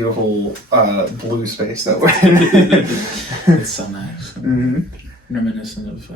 beautiful blue space that we're in. It's so nice. Reminiscent of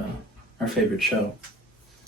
our favorite show.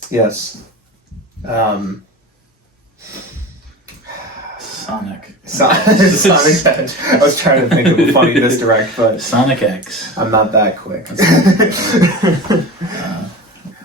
Yes. Sonic. Sonic Edge. I was trying to think of a funny misdirect, but Sonic X. I'm not that quick.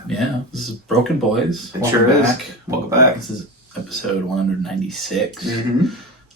Yeah, this is BrokeN Boys. It sure is. Welcome back. This is episode 196.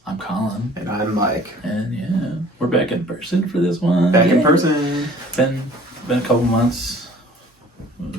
I'm Colin. And I'm Mike. And yeah, we're back in person for this one. Back in person. Been a couple months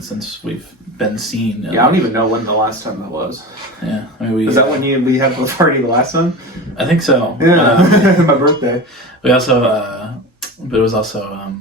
since we've been seen. Yeah, I don't even know when the last time that was. Yeah, I mean, was that when we had the party the last time? I think so. Yeah, my birthday. We also, but it was also,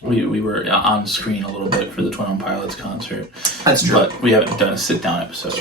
we were on screen a little bit for the 21 Pilots concert. That's true. But we haven't done a sit down episode.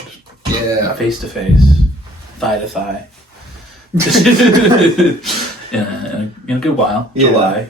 Yeah. Face to face, thigh to thigh. in a good while. Yeah. July.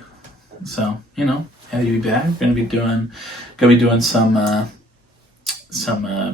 So, happy to be back. Gonna be doing some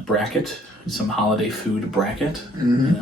bracket, some holiday food bracket.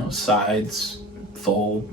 Sides, full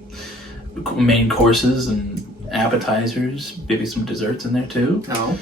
main courses and appetizers, maybe some desserts in there too. Oh.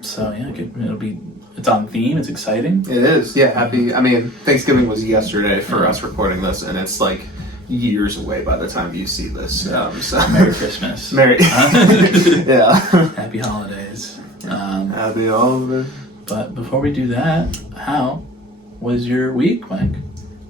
So yeah, it's on theme. It's exciting. It is. Yeah. Happy. I mean, Thanksgiving was yesterday for us recording this, and it's like years away by the time you see this. So Merry Christmas. Merry. Yeah. Happy holidays. Happy holidays. But before we do that, how was your week, Mike?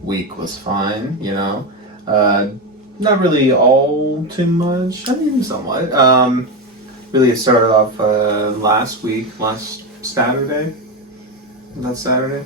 Week was fine. Not really all too much. I mean, somewhat. Really, it started off last Saturday. That Saturday?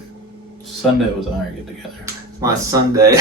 Sunday was our get together. Last Sunday,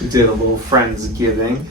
we did a little Friendsgiving,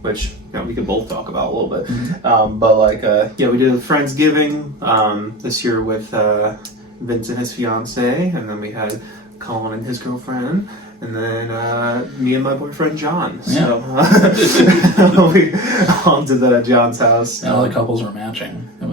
which we could both talk about a little bit. We did a Friendsgiving this year with Vince and his fiance, and then we had Colin and his girlfriend. And then me and my boyfriend John. So we all did that at John's house. And all the couples were matching. It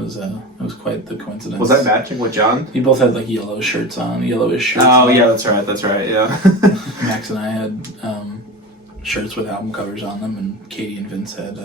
was quite the coincidence. Was that matching with John? You both had like yellowish shirts on. Oh yeah, that's right. Yeah. Max and I had shirts with album covers on them, and Katie and Vince had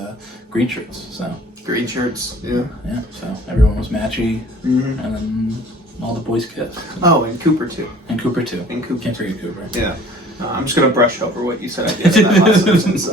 green shirts. So green shirts. Yeah. Yeah. So everyone was matchy, and then all the boys kissed. Oh, and Cooper too. And Cooper too. And Cooper. Can't forget Cooper. Yeah. I'm just gonna brush over what you said. I did in that last sentence.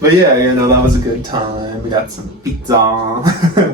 But yeah, that was a good time. We got some pizza.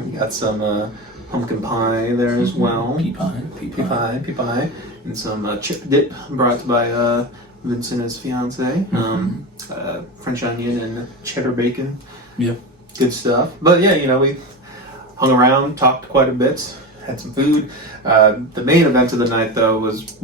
We got some pumpkin pie there as well. Pea pie, and some chip dip brought by Vince and his fiance. French onion and cheddar bacon. Yep. Good stuff. But yeah, we hung around, talked quite a bit, had some food. The main event of the night, though, was,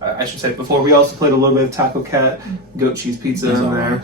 I should say before, we also played a little bit of Taco Cat, goat cheese pizza in there,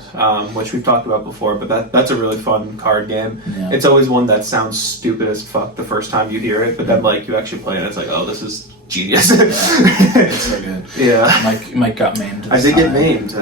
which we've talked about before, but that's a really fun card game. Yeah. It's always one that sounds stupid as fuck the first time you hear it, but then you actually play it and it's like, oh, this is genius. It's so good. Yeah. Mike got maimed. I did get maimed.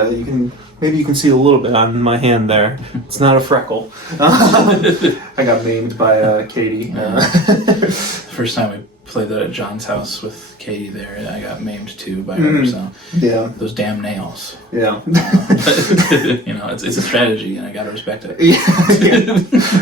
Maybe you can see a little bit on my hand there. It's not a freckle. I got maimed by Katie. First time we played that at John's house with Katie there, I got maimed too by her. So yeah, those damn nails. Yeah. It's a strategy, and I gotta respect it. Yeah.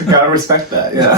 Gotta respect that. Yeah.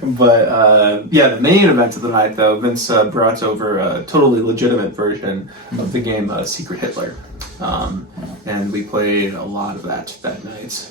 The main event of the night, though, Vince brought over a totally legitimate version of the game Secret Hitler. And we played a lot of that night.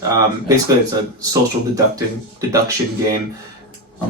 Basically, it's a social deduction game.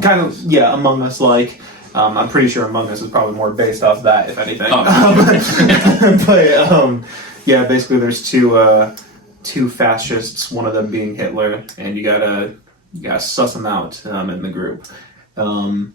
Kind of, Among Us like. I'm pretty sure Among Us is probably more based off that, if anything. Basically there's two fascists, one of them being Hitler, and you gotta suss them out in the group. That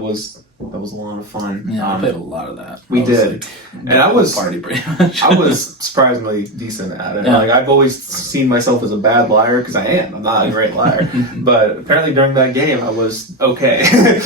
was a lot of fun. Yeah, I played a lot of that. We did. And I was party pretty much. I was surprisingly decent at it. Yeah. I've always seen myself as a bad liar, because I am. I'm not a great liar. But apparently during that game, I was okay. I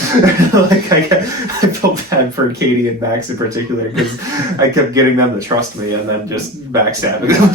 felt bad for Katie and Max in particular, because I kept getting them to trust me and then just backstabbing them.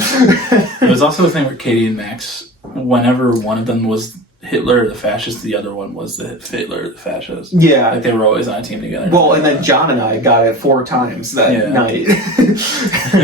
It was also a thing where Katie and Max, whenever one of them was Hitler or the fascist. The other one was the Hitler or the fascist. Yeah. Like they were always on a team together. Well, and then John and I got it 4 times that night.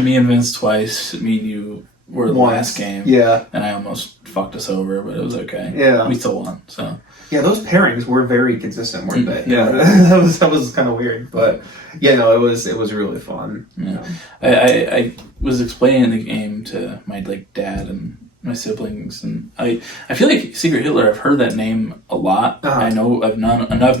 Me and Vince twice. Me and you were the last game. Yeah. And I almost fucked us over, but it was okay. Yeah. We still won, so. Yeah, those pairings were very consistent, weren't they? Yeah. that was kind of weird, but yeah, no, it was really fun. Yeah. I was explaining the game to my dad and my siblings, and I feel like Secret Hitler. I've heard that name a lot. Uh-huh. I've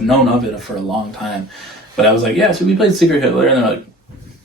known of it for a long time, but I was like, yeah, so we played Secret Hitler, and they're like,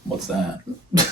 what's that?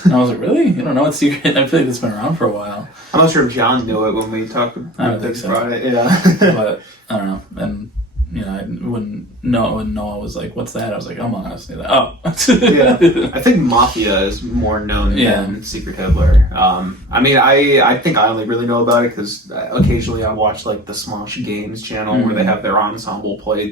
And I was like, really? You don't know what Secret? I feel like it's been around for a while. I'm not sure if John knew it when we talked about I don't think so. Friday. Yeah, but I don't know, and. I wouldn't know when Noah was like, what's that? I was like, Among Us. Like, oh. Yeah. I think Mafia is more known than Secret Hitler. I mean, I think I only really know about it because occasionally I watch like the Smosh Games channel where they have their ensemble play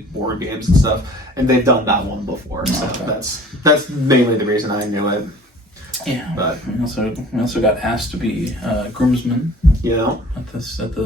board games and stuff, and they've done that one before. So that's mainly the reason I knew it. Yeah. But we also got asked to be groomsmen. At the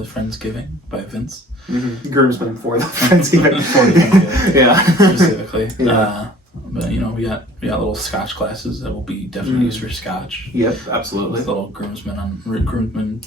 Friendsgiving by Vince. Mm-hmm. Groomsmen for the Friendsgiving. Yeah. Specifically. Yeah. But we got little Scotch glasses that will be definitely used for Scotch. Yep, absolutely. With little groomsmen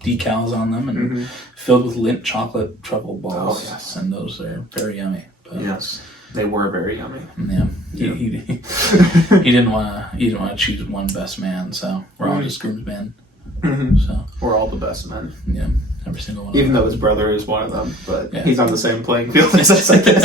decals on them and filled with Lindt chocolate truffle balls. Oh, yes. And those are very yummy. But, yes. They were very yummy. Yeah. He didn't want to choose one best man, so we're all just groomsmen. Mm-hmm. So we're all the best men. Yeah, every single one. Even though his brother is one of them, but he's on the same playing field as us, I guess.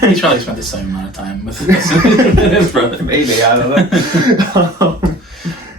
He's probably spent the same amount of time with his brother. Maybe, I don't know.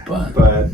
but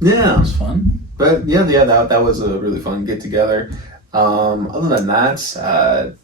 yeah, it was fun. But that was a really fun get together. Other than that,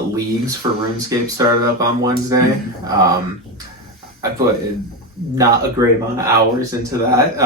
leagues for RuneScape started up on Wednesday. I put not a great amount of hours into that,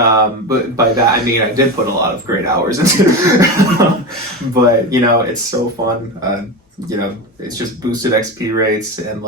but by that I mean I did put a lot of great hours into it. But it's so fun. It's just boosted XP rates, and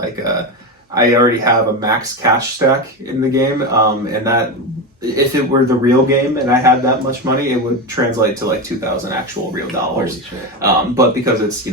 I already have a max cash stack in the game, and that if it were the real game and I had that much money, it would translate to like 2,000 actual real dollars. But because it's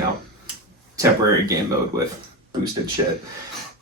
temporary game mode with boosted shit,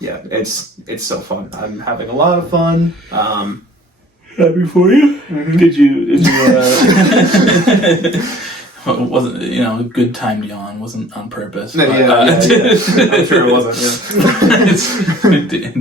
it's so fun. I'm having a lot of fun. Happy for you. Mm-hmm. Did you wasn't a good timed yawn, wasn't on purpose. But, I'm sure it wasn't.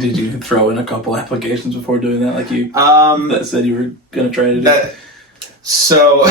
Did you throw in a couple applications before doing that, like you that said you were gonna try to do? So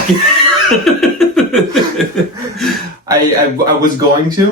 I was going to.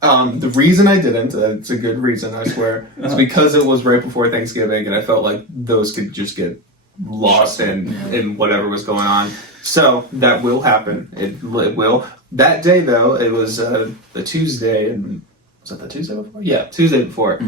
The reason I didn't, it's a good reason, I swear, is because it was right before Thanksgiving and I felt like those could just get lost in whatever was going on. So that will happen. It will. That day, though, it was the Tuesday, and was that the Tuesday before? Yeah, Tuesday before.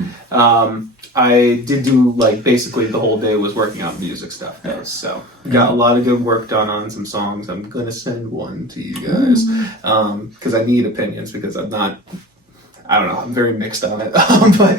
I did do basically the whole day was working on music stuff, though. So got a lot of good work done on some songs. I'm gonna send one to you guys because I need opinions because I'm not. I don't know. I'm very mixed on it, but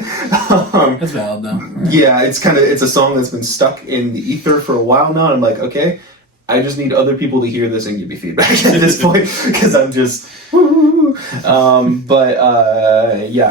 it's valid though. Yeah, it's a song that's been stuck in the ether for a while now. And I'm like, okay, I just need other people to hear this and give me feedback at this point because I'm just. I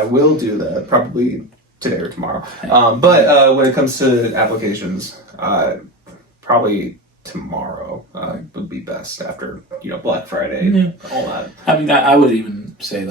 will do that probably today or tomorrow. But when it comes to applications, probably tomorrow would be best after Black Friday, all that. I mean, I would even say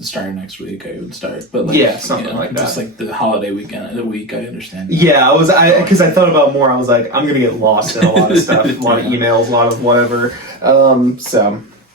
starting next week I would start, but something like that. Just the holiday weekend, the week I understand. Yeah, because I thought about more. I was like, I'm gonna get lost in a lot of stuff, a lot of emails, a lot of whatever.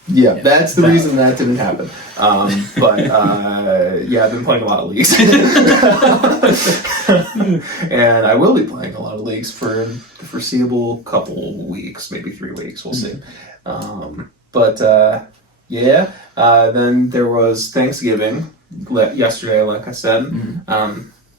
That's the reason that didn't happen. I've been playing a lot of leagues. And I will be playing a lot of leagues for the foreseeable couple weeks, maybe 3 weeks, we'll see. Then there was Thanksgiving yesterday, like I said.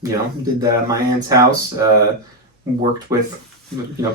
Did that at my aunt's house, worked with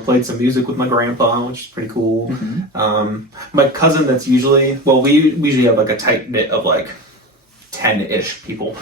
played some music with my grandpa, which is pretty cool. My cousin, that's usually, we usually have a tight knit of 10-ish people.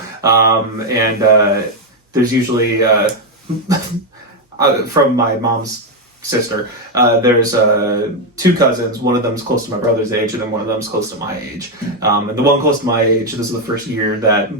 There's usually, from my mom's sister. There's two cousins. One of them's close to my brother's age, and then one of them's close to my age. And the one close to my age, this is the first year that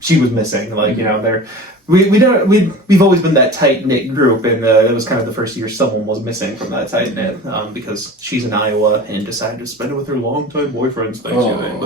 she was missing. Like, you know, we've always been that tight knit group, and it was kind of the first year someone was missing from that tight knit because she's in Iowa and decided to spend it with her longtime boyfriend's Thanksgiving.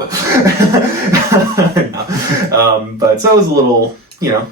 But so it was a little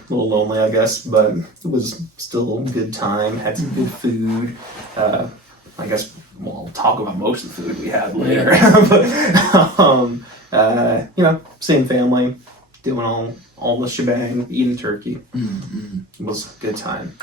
lonely, I guess, but it was still a good time. Had some good food. I guess we'll talk about most of the food we had later. But, you know, same family, doing all the shebang, eating turkey. Mm-hmm. It was a good time.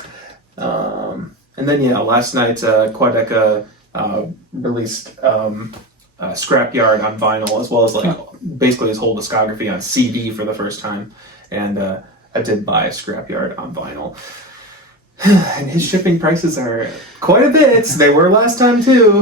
And then, last night, Quedeca released Scrapyard on vinyl, as well as basically his whole discography on CD for the first time. And I did buy Scrapyard on vinyl. And his shipping prices are quite a bit. They were last time too.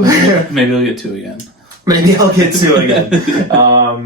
Maybe I'll get two again. Maybe I'll get two again. I'll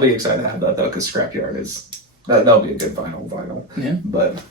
be excited to have that though, because Scrapyard that'll be a good vinyl. Yeah. But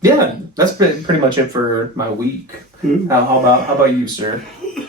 yeah, that's pretty much it for my week. Mm-hmm. How about you, sir?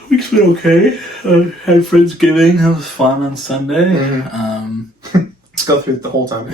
Week's been okay. I had Friendsgiving. That was fun on Sunday. Mm-hmm. Let's go through it the whole time.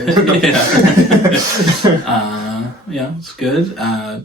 Yeah, it's good. I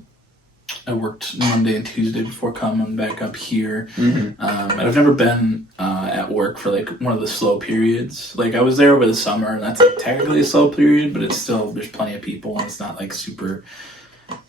worked Monday and Tuesday before coming back up here. Mm-hmm. And I've never been at work for like one of the slow periods. Like I was there over the summer, and that's like technically a slow period, but it's still, there's plenty of people, and it's not like super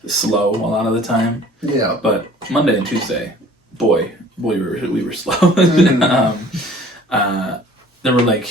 slow a lot of the time. Yeah. But Monday and Tuesday, boy, we were slow. Mm-hmm. There were like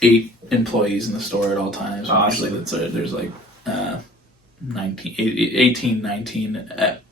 8 employees in the store at all times. Awesome. Usually there's like 18, 19 at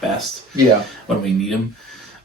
best. Yeah. When we need them.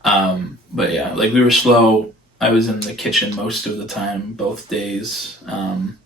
But yeah, like we were slow. I was in the kitchen most of the time, both days. And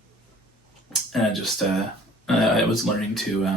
I just, I was learning to,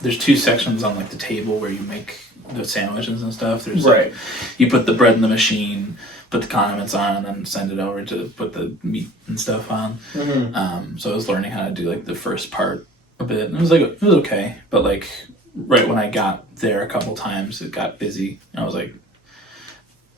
there's 2 sections on like the table where you make the sandwiches and stuff. There's right. You put the bread in the machine, put the condiments on, and then send it over to put the meat and stuff on. Mm-hmm. So I was learning how to do like the first part a bit. And it was okay, but like right when I got there a couple times, it got busy. I was like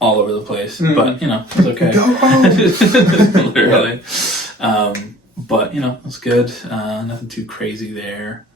all over the place, but you know, it was okay. Go home. Literally. But you know, it was good. Nothing too crazy there.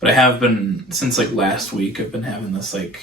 But I have been, since like last week, I've been having this like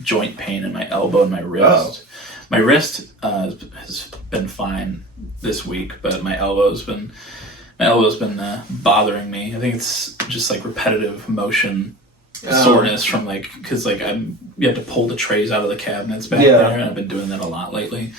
joint pain in my elbow and my wrist. Oh. My wrist has been fine this week, but my elbow's been bothering me. I think it's just like repetitive motion soreness from like, because like you have to pull the trays out of the cabinets back there, and I've been doing that a lot lately,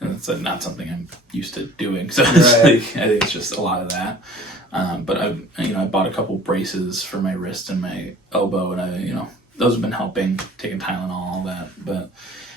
and it's not something I'm used to doing. So it's like, I think it's just a lot of that. But I bought a couple braces for my wrist and my elbow, and those have been helping, taking Tylenol, all that. But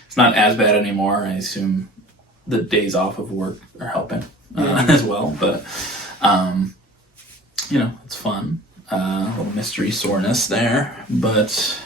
it's not as bad anymore. I assume the days off of work are helping as well. But it's fun. A little mystery soreness there. But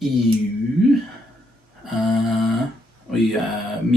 me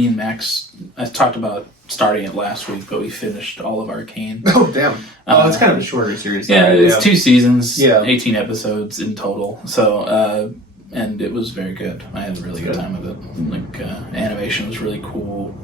and Max, I talked about starting it last week, but we finished all of Arcane. Oh, damn. It's kind of a shorter series. Yeah, it's 2 seasons, 18 episodes in total. So, and it was very good. I had a really good time with it. Like, animation was really cool.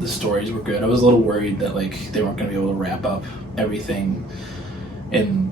The stories were good. I was a little worried that, like, they weren't going to be able to wrap up everything in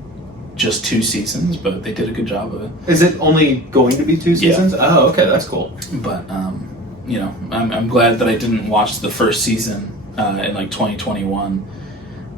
just 2 seasons, but they did a good job of it. Is it only going to be 2 seasons? Yeah. Oh, okay, that's cool. But, I'm glad that I didn't watch the first season in like 2021,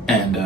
and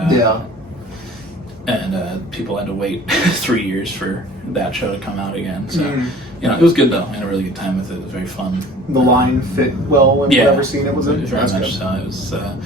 people had to wait 3 years for that show to come out again. So it was good though. I had a really good time with it. It was very fun. The line fit well in whatever scene it was in. Very much good. So.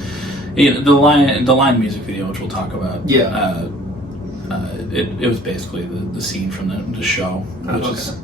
It was the line music video, which we'll talk about. Yeah. It was basically the scene from the show, which is.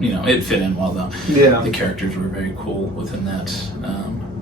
It fit in well though. Yeah. The characters were very cool within that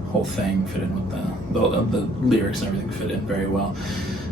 whole thing. Fit in with the lyrics and everything fit in very well.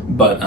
But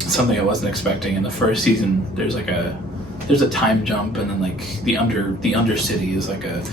something I wasn't expecting in the first season. There's a time jump, and then like the Undercity is like a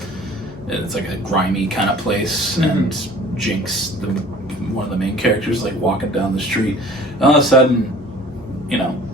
grimy kind of place, and Jinx, one of the main characters, like walking down the street. And all of a sudden,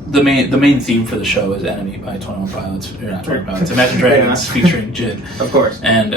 the main theme for the show is Enemy by 21 Pilots. Or not 21 Pilots, Imagine Dragons featuring Jid. Of course. And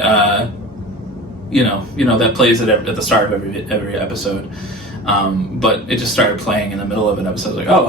you know that plays at the start of every episode. But it just started playing in the middle of an episode. I was like, oh,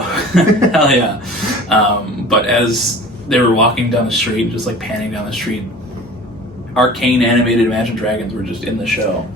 hell yeah. But as they were walking down the street, just like panning down the street, arcane animated Imagine Dragons were just in the show.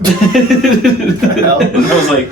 The hell? I was like,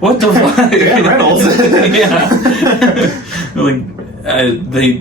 what the fuck? Dan Reynolds. Yeah. Like,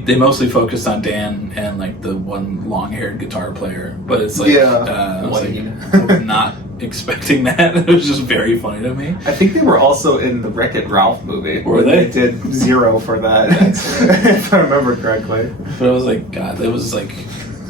they mostly focused on Dan and like the one long-haired guitar player, but it's like, I was not expecting that. It was just very funny to me. I think they were also in the Wreck-It Ralph movie. Were they? They did 0 for that, if I remember correctly. But I was like, God, that was like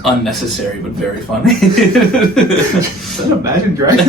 unnecessary but very funny. Is that Imagine Dragons?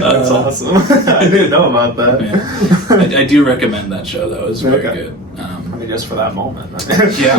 That's awesome. I didn't know about that. Yeah. I do recommend that show though. It was very good. I mean, just for that moment. Yeah.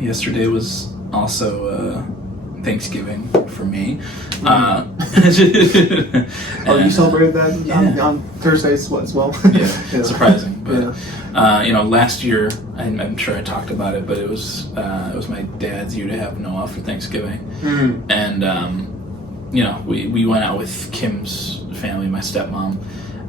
Yesterday was also Thanksgiving for me. You celebrated that on Thursdays as well? Yeah, surprising. But last year, I'm sure I talked about it, but it was my dad's year to have Noah for Thanksgiving, and we went out with Kim's family, my stepmom,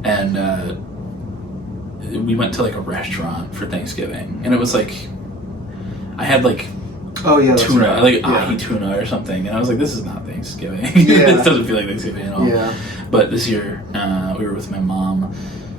and we went to like a restaurant for Thanksgiving, and it was like I had like. Oh yeah, tuna, right. like ahi tuna or something, and I was like, "This is not Thanksgiving. Yeah. This doesn't feel like Thanksgiving at all." Yeah. But this year, we were with my mom.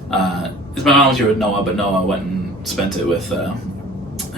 My mom was here with Noah, but Noah went and spent it with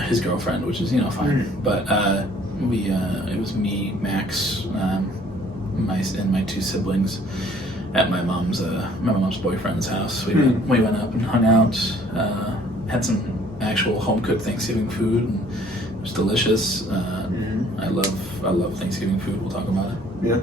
his girlfriend, which is fine. But it was me, Max, my 2 siblings at my mom's boyfriend's house. We went up and hung out, had some actual home cooked Thanksgiving food. And it was delicious. I love Thanksgiving food. We'll talk about it. Yeah.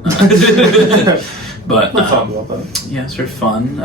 But we'll talk about that. Yeah, it's very fun.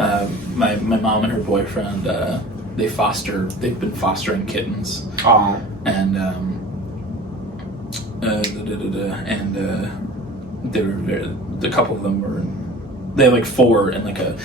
My mom and her boyfriend they've been fostering kittens. Aww. And they were a couple of them were. They have like 4 in like a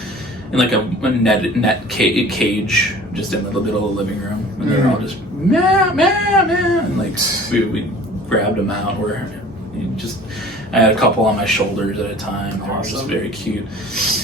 net cage just in the middle of the living room, and they're all just meow meow meow, and like we grabbed them out. I had a couple on my shoulders at a time. They were just very cute,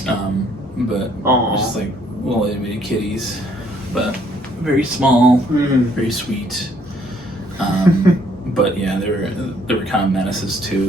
but just like little itty kitties, but very small, very sweet. But yeah, they were kind of menaces too.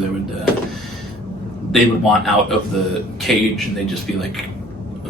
They would want out of the cage, and they'd just be like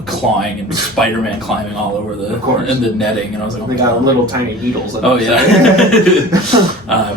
clawing and Spider-Man climbing all over the netting, and I was like, oh, they got little tiny needles. Oh yeah. It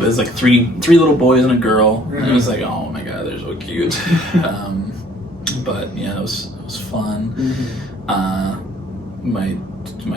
was like three little boys and a girl, and it was like, oh my god, they're so cute. But yeah, it was fun. My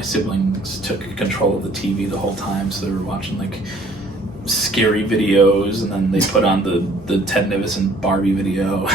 siblings took control of the TV the whole time, so they were watching like scary videos, and then they put on the Ted Nivison Barbie video.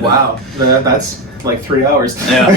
Wow, that's like 3 hours. Yeah.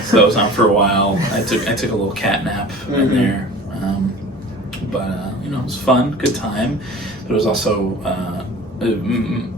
So that was on for a while. I took a little cat nap in there, but it was fun, good time. But it was also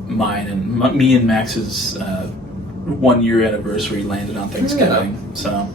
me and Max's 1 year anniversary landed on Thanksgiving. Yeah. So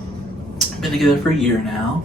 been together for a year now.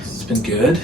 It's been good.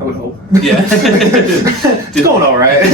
I would hope. Yeah. It's going all right.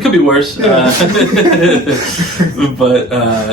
Could be worse. But,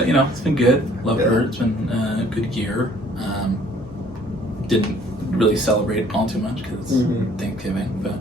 it's been good. Love her. It's been a good year. Didn't really celebrate all too much because it's Thanksgiving. But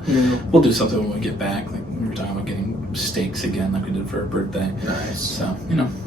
we'll do something when we get back. Like we were talking about getting steaks again like we did for her birthday. Nice. So,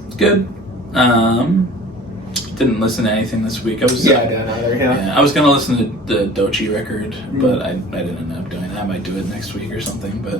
it's good. Didn't listen to anything this week. I didn't either. Yeah. I was gonna listen to the Doechii record, but I didn't end up doing that. I might do it next week or something. But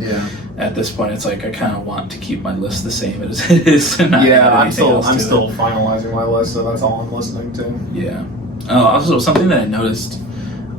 at this point, it's like I kind of want to keep my list the same as it is. And I'm still finalizing my list, so that's all I'm listening to. Yeah. Oh, also something that I noticed.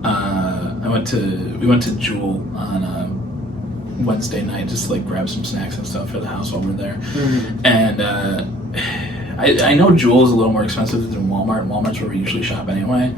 We went to Jewel on Wednesday night just to like grab some snacks and stuff for the house while we're there, and. I know Jewel is a little more expensive than Walmart. Walmart's where we usually shop anyway,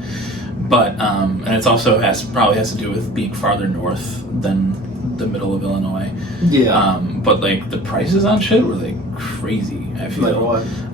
but and it's also probably has to do with being farther north than the middle of Illinois. Yeah. But like the prices on shit were like crazy. I feel like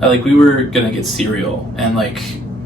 what? We were gonna get cereal, and like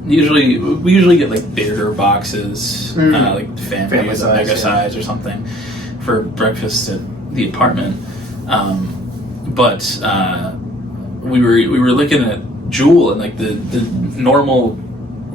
we usually get like bigger boxes, like family size, mega size or something for breakfast at the apartment. But we were looking at Jewel, and like the normal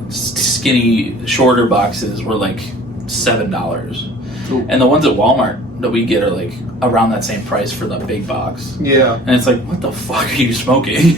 skinny shorter boxes were like $7, and the ones at Walmart that we get are like around that same price for the big box. Yeah, and it's like, what the fuck are you smoking?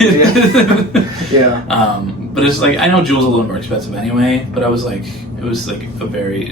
But it's like, I know Jewel's a little more expensive anyway, but it was like it's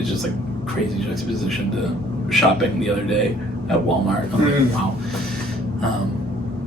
just like crazy juxtaposition to shopping the other day at Walmart. I'm like, wow.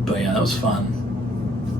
But yeah, that was fun.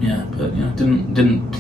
Yeah, but didn't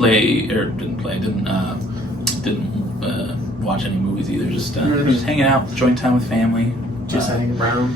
watch any movies either. Just hanging out, enjoying time with family. Just hanging around.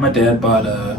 My dad bought a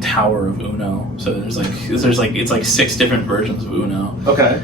tower of Uno. So there's it's like 6 different versions of Uno. Okay.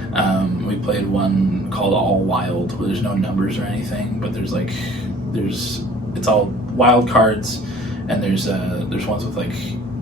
We played one called All Wild, where there's no numbers or anything, but it's all wild cards, and there's ones with like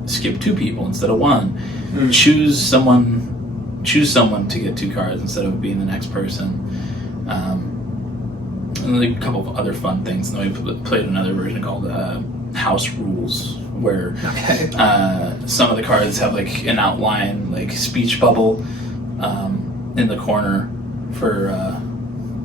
skip 2 people instead of 1. Choose someone to get 2 cards instead of being the next person. And like a couple of other fun things. And then we played another version called House Rules, where some of the cards have like an outline, like speech bubble in the corner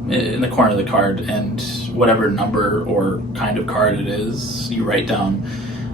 in the corner of the card, and whatever number or kind of card it is, you write down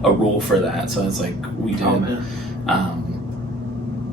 a rule for that. So it's like we did.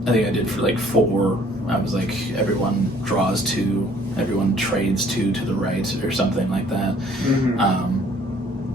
I think I did for like 4. I was like, everyone draws 2, everyone trades 2 to the right, or something like that.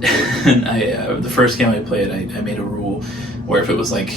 And the first game I played, I made a rule where if it was like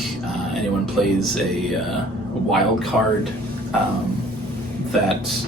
anyone plays a wild card, that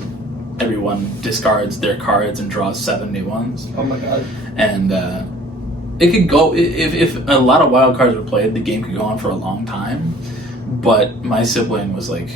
everyone discards their cards and draws 7 new ones. Oh my god! And it could go, if a lot of wild cards were played, the game could go on for a long time. But my sibling was like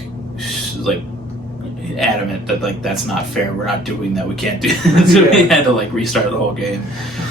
adamant that like, that's not fair. We're not doing that. We can't do that. So we had to like restart the whole game.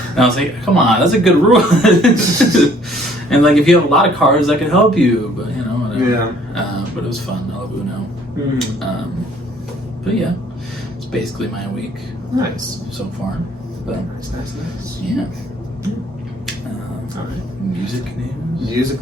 And I was like, come on, that's a good rule. And like, if you have a lot of cards, that could help you. But whatever. Yeah. But it was fun. I love Uno. But yeah, it's basically my week. Nice so far. But nice. Yeah. All right. Music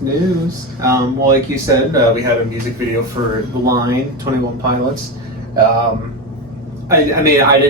news. Well, like you said, we had a music video for The Line, 21 Pilots. I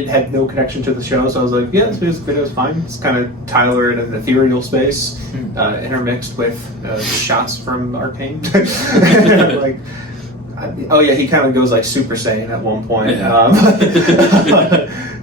had no connection to the show, so I was like, yeah, this music video is fine. It's kind of Tyler in an ethereal space, intermixed with shots from Arcane. He kind of goes like Super Saiyan at one point. Yeah.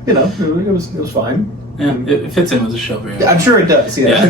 It was fine. Yeah, it fits in with the show very well. I'm sure it does, yeah.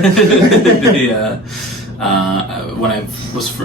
When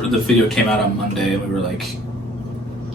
the video came out on Monday, we were like,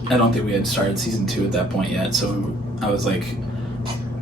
I don't think we had started season 2 at that point yet, so I was like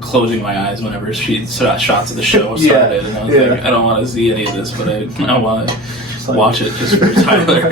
closing my eyes whenever shots of the show started, and I was like, I don't want to see any of this, but I want to watch it just for Tyler.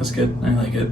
It's good. I like it.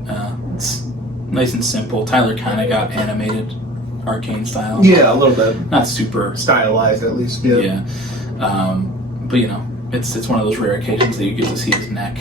It's nice and simple. Tyler kind of got animated Arcane style. Yeah, a little bit. Not super stylized, at least. Yeah. But it's one of those rare occasions that you get to see his neck.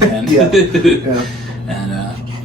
And but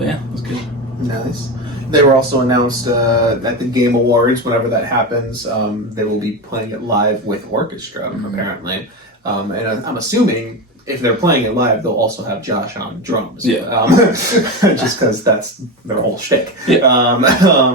yeah, it was good. Nice. They were also announced at the Game Awards. Whenever that happens, they will be playing it live with orchestra, apparently. And I'm assuming if they're playing it live, they'll also have Josh on drums. Yeah. Just because that's their whole shtick. Yeah.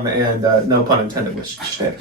And no pun intended with shtick.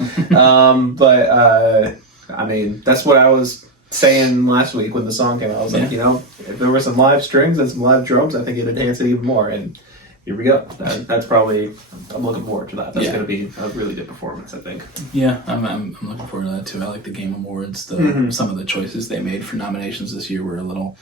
That's what I was saying last week when the song came out. I was like, if there were some live strings and some live drums, I think it'd enhance it even more. And here we go. That's probably, I'm looking forward to that. That's going to be a really good performance, I think. Yeah, I'm looking forward to that too. I like the Game Awards. Some of the choices they made for nominations this year were a little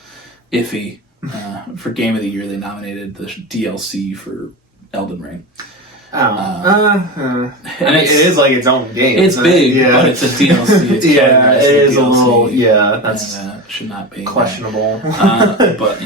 iffy. For Game of the Year, they nominated the DLC for Elden Ring. It is like its own game. It's big, but it's a DLC. It's it is a little. That's should not be questionable. But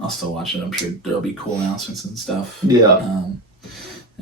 I'll still watch it. I'm sure there'll be cool announcements and stuff. Yeah.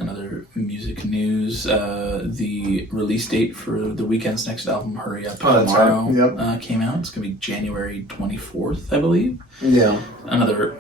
Another music news, the release date for The Weeknd's next album, Hurry Up Tomorrow, came out. It's going to be January 24th, I believe. Yeah. Another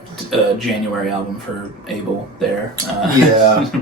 January album for Abel there.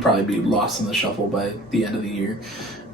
Probably be lost in the shuffle by the end of the year.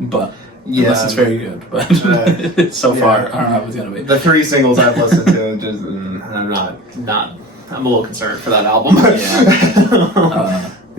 But unless it's very good. But so far, I don't know how it's going to be. The 3 singles I've listened to, just, I'm not, I'm a little concerned for that album.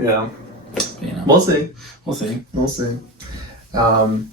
Yeah. We'll see.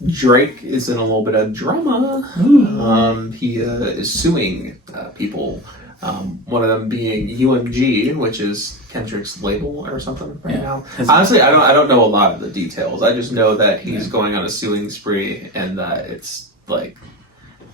Drake is in a little bit of drama. He is suing people. One of them being UMG, which is Kendrick's label or something now. Honestly, I don't know a lot of the details. I just know that he's going on a suing spree and that it's like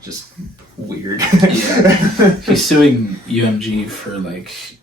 just weird. He's suing UMG for like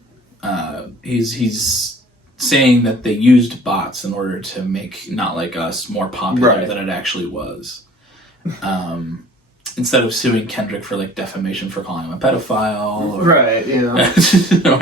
he's saying that they used bots in order to make Not Like Us more popular than it actually was. Instead of suing Kendrick for like defamation for calling him a pedophile or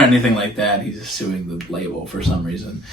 anything like that, he's suing the label for some reason.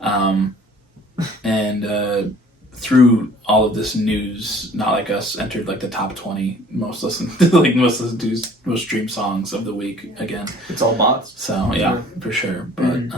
And through all of this news, Not Like Us entered like the top 20 most streamed songs of the week again. It's all bots. So for sure. But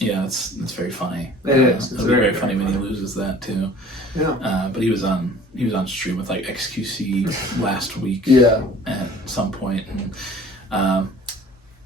it's very funny. It is. It'll be very funny when he loses that too. Yeah. But he was on stream with like XQC last week. At some point, and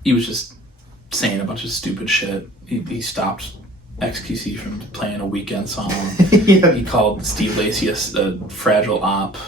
he was just saying a bunch of stupid shit. He stopped XQC from playing a Weeknd song. He called Steve Lacy a fragile op.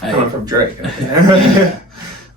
Coming from Drake.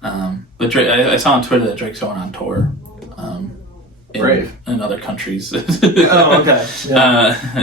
But Drake, I saw on Twitter that Drake's going on tour. In other countries. Okay.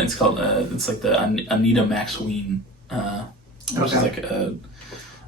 It's called it's like the Anita Maxween, which is like a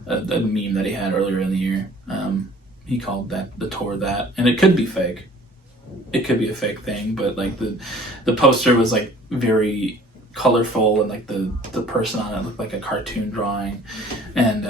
meme that he had earlier in the year. He called the tour that, and it could be fake. It could be a fake thing, but like the poster was like very colorful, and like the person on it looked like a cartoon drawing, and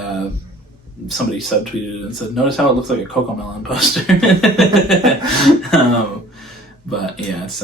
somebody subtweeted it and said, "Notice how it looks like a Cocomelon poster." But it's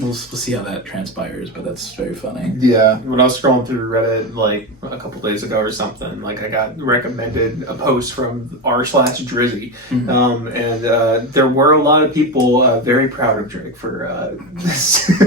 we'll see how that transpires. But that's very funny. Yeah, when I was scrolling through Reddit like a couple days ago or something, like I got recommended a post from r/Drizzy, and there were a lot of people very proud of Drake for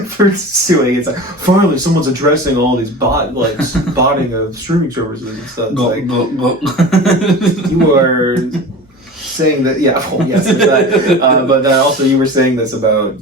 for suing. It's like finally someone's addressing all these botting of streaming services and stuff. You are saying that, there's that. But also you were saying this about,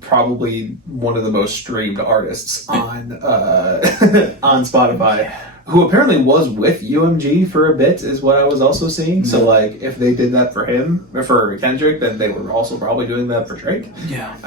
probably one of the most streamed artists on on Spotify, who apparently was with UMG for a bit, is what I was also seeing. So, like, if they did that for him, or for Kendrick, then they were also probably doing that for Drake. Yeah.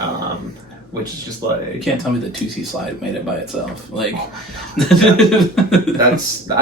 Which is just like... You can't tell me the 2C slide made it by itself. Like... I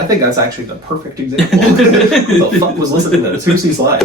think that's actually the perfect example. Who the fuck was listening to the 2C slide?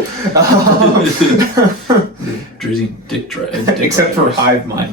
Drizzy dick except for Hive Mind.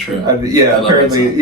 True. Apparently,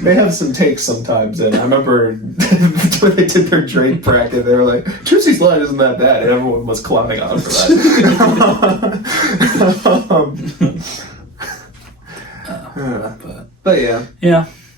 they have some takes sometimes, and I remember when they did their Drake bracket, they were like, 2C slide isn't that bad, and everyone was clowning on for that. But yeah.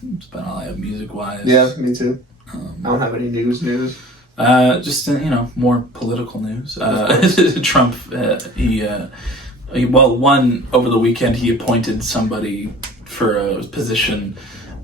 That's about all I have music-wise. Yeah, me too. I don't have any news. Just more political news. Trump, over the weekend he appointed somebody for a position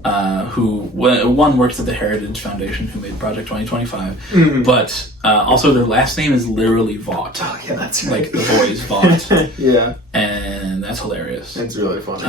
one works at the Heritage Foundation, who made Project 2025, but also their last name is literally Vaught. Oh yeah, that's right. Like the boys Vaught. Yeah, and that's hilarious. It's really funny.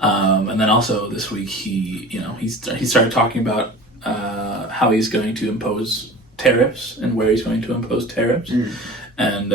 And then also this week he started talking about how he's going to impose tariffs and where he's going to impose tariffs, and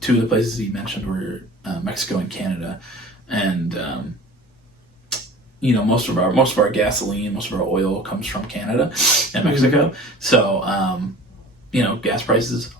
two of the places he mentioned were Mexico and Canada, and most of our gasoline, most of our oil comes from Canada and Mexico. So, gas prices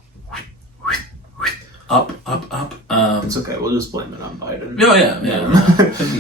up. It's okay. We'll just blame it on Biden. Oh yeah.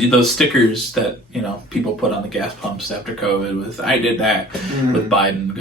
Those stickers that people put on the gas pumps after COVID with "I did that" with Biden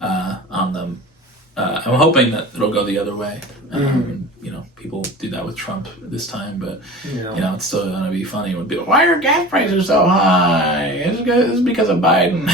on them. I'm hoping that it'll go the other way. You know, people do that with Trump this time, but you know, it's still gonna be funny when people, why are gas prices so high? It's because of Biden.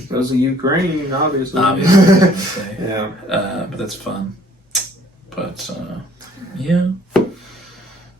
Because of Ukraine, obviously. Yeah. But that's fun. But yeah.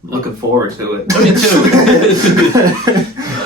Looking forward to it. Me too.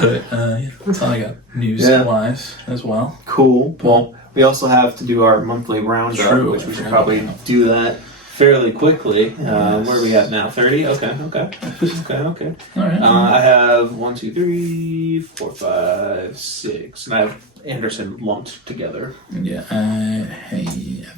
But yeah, that's all I got news-wise as well. Cool. Well, we also have to do our monthly roundup, which we should probably do that fairly quickly. Where are we at now? 30? Okay. All right. I have 1, 2, 3, 4, 5, 6. And I have Anderson lumped together. Yeah. I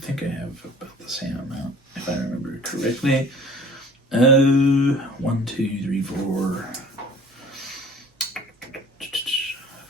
think I have about the same amount, if I remember correctly. 1, 2, 3, 4,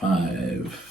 5.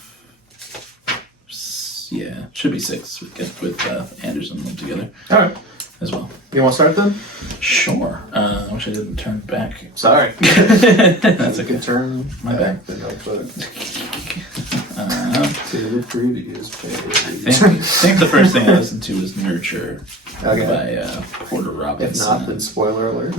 Yeah, should be 6 with Anderson lumped together. All right. As well. You want to start then? Sure. I wish I didn't turn back. Sorry. That's a good turn. My bad. To the previous page. I think the first thing I listened to was Nurture by Porter Robinson. If not, then spoiler alert.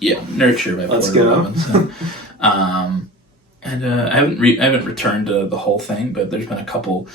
Yeah, Nurture by Porter Robinson. And I haven't returned to the whole thing, but there's been a couple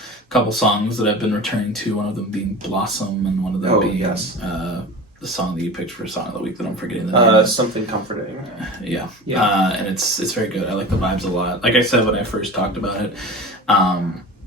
songs that I've been returning to. One of them being Blossom, and one of them being the song that you picked for Song of the Week that I'm forgetting the name. Something Comforting. Yeah. And it's very good. I like the vibes a lot. Like I said when I first talked about it,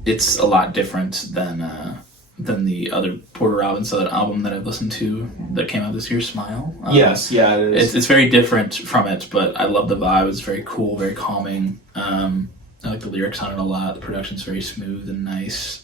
it's a lot different than the other Porter Robinson album that I've listened to that came out this year, Smile. Yes, yeah, it is. It's very different from it, but I love the vibe. It's very cool, very calming. I like the lyrics on it a lot. The production's very smooth and nice.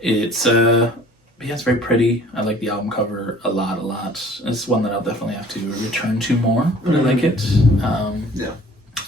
It's very pretty. I like the album cover a lot. It's one that I'll definitely have to return to more, but I like it. And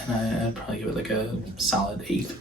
I'd probably give it like a solid 8.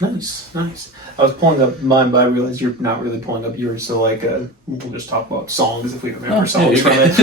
Nice. I was pulling up mine, but I realized you're not really pulling up yours, so we'll just talk about songs if we remember songs from it.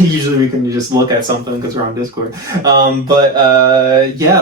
Usually we can just look at something because we're on Discord.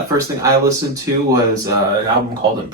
First thing I listened to was an album called an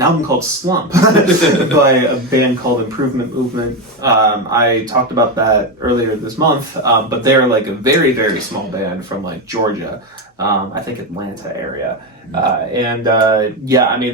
album called Slump by a band called Improvement Movement. I talked about that earlier this month, but they're like a very, very small band from like Georgia. I think Atlanta area.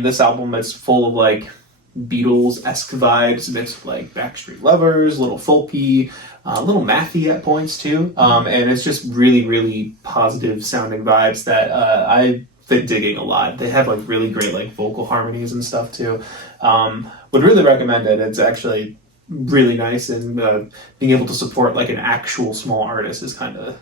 This album is full of like Beatles-esque vibes mixed with like Backstreet Lovers, a little folky, a little mathy at points too. And it's just really, really positive sounding vibes that I've been digging a lot. They have like really great like vocal harmonies and stuff too. Would really recommend it. It's actually really nice, and being able to support like an actual small artist is kind of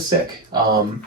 sick. I'm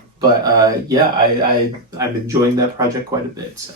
enjoying that project quite a bit.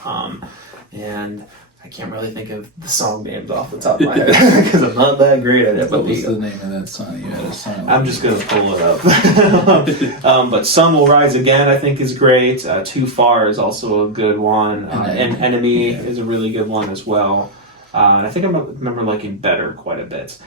And I can't really think of the song names off the top of my head because I'm not that great at it. What was the name of that song? You had a song. I'm just going to pull it up. But Sun Will Rise Again, I think, is great. Too Far is also a good one. And Enemy is a really good one as well. And I think I remember liking Better quite a bit.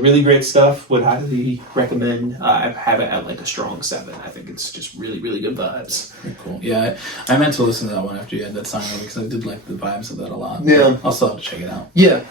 Really great stuff. Would highly recommend. I have it at like a strong 7. I think it's just really, really good vibes. Very cool. Yeah, I meant to listen to that one after you had that song because I did like the vibes of that a lot. Yeah, I'll still have to check it out. Yeah,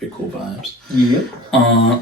very cool vibes. Yep.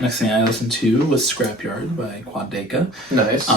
Next thing I listened to was Scrapyard by Quadeka. Nice.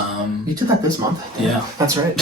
You did that this month. Yeah, that's right.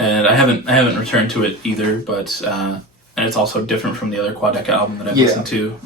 And I haven't returned to it either, but. And it's also different from the other Quadeka album that I've listened to.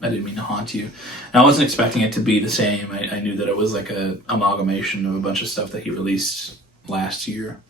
I Didn't Mean to Haunt You. And I wasn't expecting it to be the same. I knew that it was like a amalgamation of a bunch of stuff that he released last year.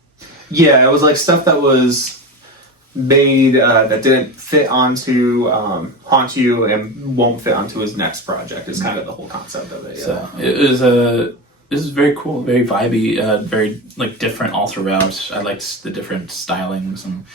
Yeah, it was like stuff that was made that didn't fit onto Haunt You and won't fit onto his next project is kind of the whole concept of it. Yeah. So it was very cool, very vibey, very like different all throughout. I liked the different stylings, and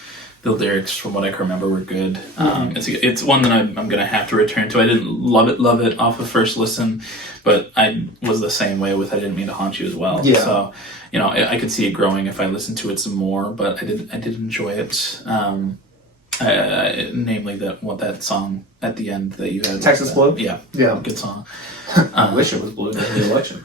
the lyrics, from what I can remember, were good. It's one that I'm going to have to return to. I didn't love it off of first listen, but I was the same way with I Didn't Mean to Haunt You as well. Yeah. So, I could see it growing if I listened to it some more, but I did enjoy it. Namely that song at the end that you had. Texas Blue? Yeah. Good song. I wish it was blue during the election.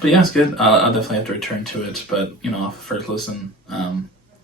But yeah, it's good. I'll definitely have to return to it, but off first listen,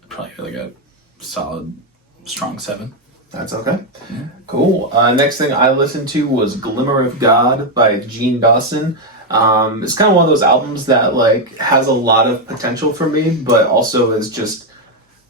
probably like a solid, strong 7. That's okay. Yeah. Cool. Next thing I listened to was Glimmer of God by Gene Dawson. It's kind of one of those albums that like has a lot of potential for me, but also is just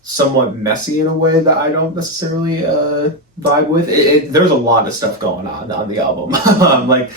somewhat messy in a way that I don't necessarily vibe with. There's a lot of stuff going on the album. like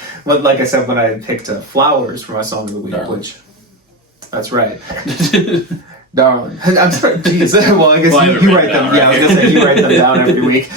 I said when I picked Flowers for my song of the week, which that's right. Darling. I'm sorry, geez. Well, I guess you write them. Right? Yeah, I was going to say you write them down every week.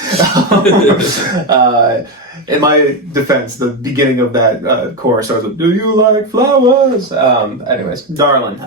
In my defense, the beginning of that chorus, I was like, "Do you like flowers?" Anyways, Darling.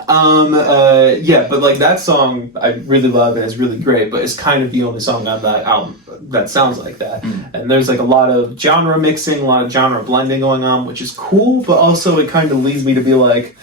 Yeah, but like that song, I really love and it's really great, but it's kind of the only song on that album that sounds like that. And there's like a lot of genre mixing, a lot of genre blending going on, which is cool, but also it kind of leads me to be like,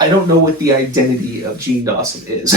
I don't know what the identity of Gene Dawson is.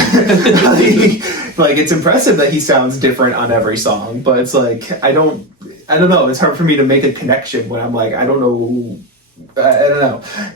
Like, it's impressive that he sounds different on every song, but it's like, I don't know. It's hard for me to make a connection when I'm like, I don't know.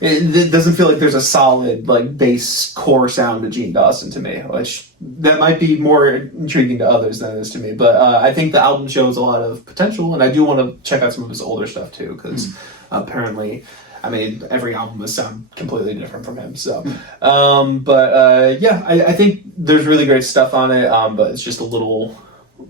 It doesn't feel like there's a solid, like, bass core sound to Gene Dawson to me, which that might be more intriguing to others than it is to me. But I think the album shows a lot of potential, and I do want to check out some of his older stuff, too, because apparently... I mean, every album must sound completely different from him. So, I think there's really great stuff on it, but it's just a little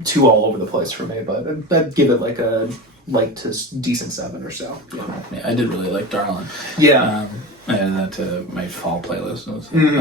too all over the place for me. But I'd give it like a light to decent 7 or so. Yeah, I did really like Darling. Yeah. I added that to my fall playlist. I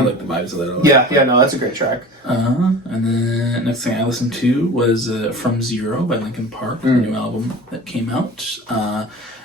like the vibes of that a lot. Yeah, no, that's a great track. And then next thing I listened to was From Zero by Linkin Park, the new album that came out.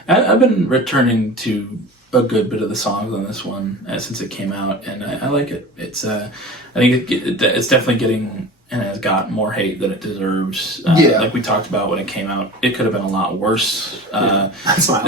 I've been returning to a good bit of the songs on this one since it came out, and I like it. It's I think it's definitely getting and has got more hate than it deserves. Like we talked about when it came out, it could have been a lot worse. That's my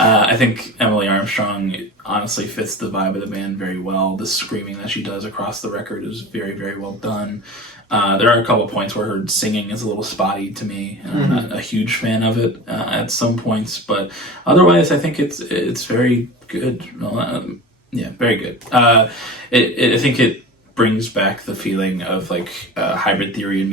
I think Emily Armstrong honestly fits the vibe of the band very well. The screaming that she does across the record is very, very well done. There are a couple of points where her singing is a little spotty to me, and I'm not a huge fan of it at some points, but otherwise I think it's very good. Very good. I think it brings back the feeling of like Hybrid Theory and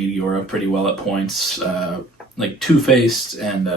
Meteora pretty well at points. Like Two-Faced and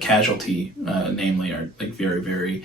Casualty, namely, are like very, very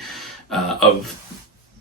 of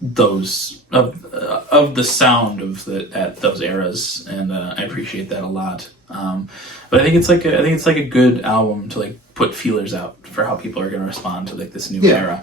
those of the sound of at those eras, and I appreciate that a lot. But I think it's like a good album to like put feelers out for how people are going to respond to like this new era,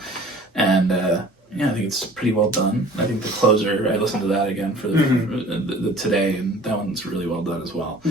and I think it's pretty well done. I think the closer, I listened to that again for the today, and that one's really well done as well.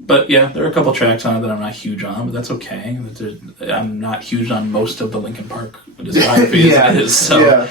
But yeah, there are a couple tracks on it that I'm not huge on, but that's okay. I'm not huge on most of the Linkin Park discography as it is. So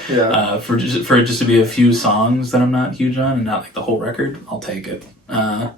for it just to be a few songs that I'm not huge on and not like the whole record, I'll take it. But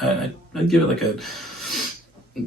I'd give it like a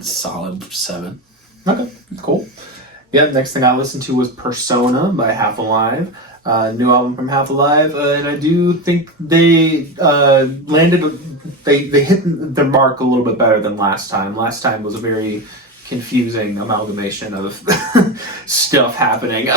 solid 7. Okay, cool. Yeah, the next thing I listened to was Persona by Half Alive, new album from Half Alive, and I do think they they hit the mark a little bit better than last time. Last time was a very confusing amalgamation of stuff happening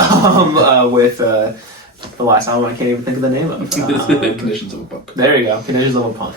with the last album I can't even think of the name of. Conditions of a Punk. There you go, Conditions of a Punk.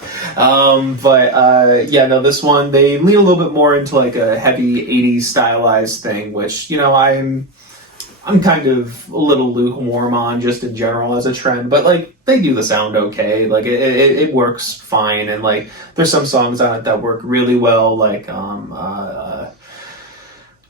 This one, they lean a little bit more into like a heavy 80s stylized thing, which, I'm kind of a little lukewarm on just in general as a trend, but like they do the sound okay. Like it works fine, and like there's some songs on it that work really well, like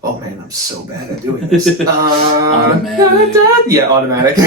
oh man, I'm so bad at doing this. Automatic. Yeah, Automatic.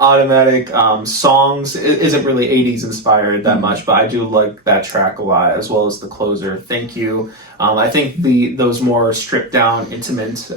Automatic songs isn't really 80s inspired that much, but I do like that track a lot, as well as the closer, Thank You. I think those more stripped down, intimate,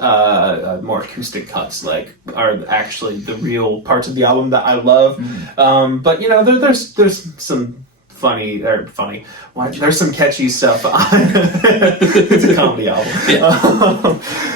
more acoustic cuts are actually the real parts of the album that I love. But there's some funny. There's some catchy stuff on it's a comedy album.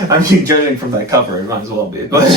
I mean, judging from that cover, it might as well be. But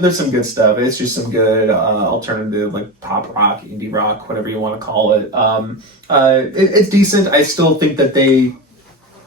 there's some good stuff. It's just some good alternative, like pop rock, indie rock, whatever you want to call it. It's decent. I still think that they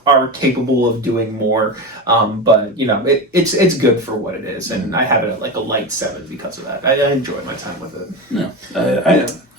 are capable of doing more. But it's good for what it is, and I have it at like a light 7 because of that. I enjoy my time with it. No,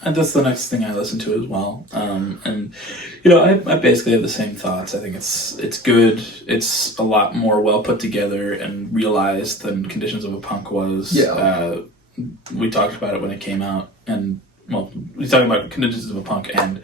and that's the next thing I listen to as well. And I basically have the same thoughts. I think it's good. It's a lot more well put together and realized than Conditions of a Punk was. Yeah. We talked about it when it came out, and we talked about Conditions of a Punk and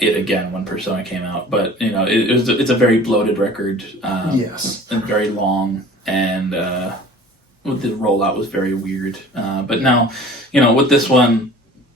it again when Persona came out. But it's a very bloated record. Yes. And very long, and the rollout was very weird. But now, with this one,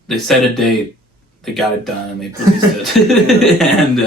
they set a date, they got it done, and they released it. And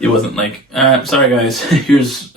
it wasn't like, sorry guys, here's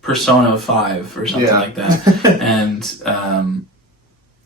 Persona 5 or something like that. And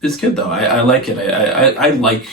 it's good though. I like it. I like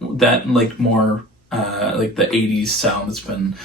that, like more like the 80s sound that's been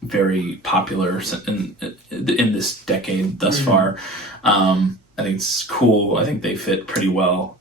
very popular in this decade thus far. I think it's cool. I think they fit pretty well.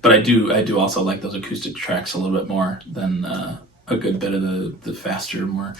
But I do also like those acoustic tracks a little bit more than a good bit of the faster, more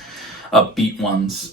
upbeat ones.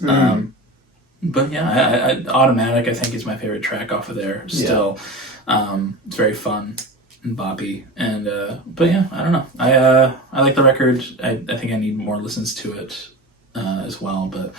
But yeah, Automatic I think is my favorite track off of there still. It's very fun and boppy, and but yeah, I don't know. I like the record. I think I need more listens to it as well. But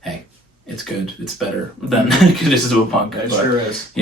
hey, it's good. It's better than Conditions of a Punk. It sure is.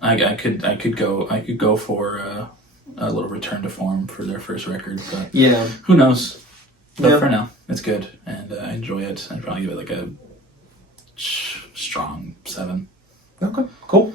I could go for a little return to form for their first record, but who knows? But for now, it's good, and I enjoy it. I'd probably give it like a strong 7. Okay, cool.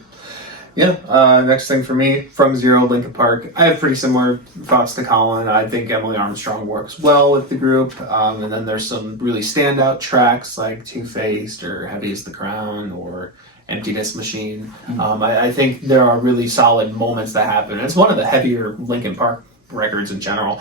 Yeah, next thing for me, From Zero, Linkin Park. I have pretty similar thoughts to Colin. I think Emily Armstrong works well with the group. And then there's some really standout tracks like Two-Faced or Heavy as the Crown or Emptiness Machine. I think there are really solid moments that happen. It's one of the heavier Linkin Park records in general,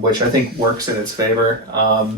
which I think works in its favor.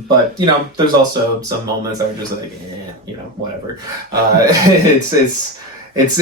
But there's also some moments that are just like, whatever. It's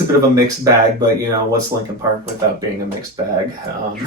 a bit of a mixed bag, but what's Linkin Park without being a mixed bag? But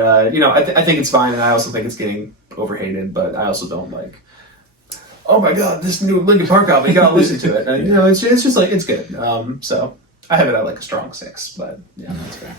I think it's fine, and I also think it's getting overhated. But I also don't like, oh my god, this new Linkin Park album, you gotta listen to it. And, it's just like it's good. So I have it at like a strong 6. But yeah, that's fair.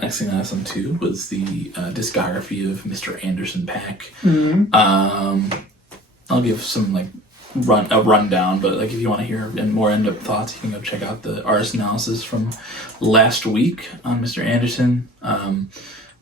Next thing I listened to was the discography of Mr. Anderson .Paak. I'll give some a rundown, but if you want to hear more in-depth thoughts, you can go check out the artist analysis from last week on Mr. Anderson.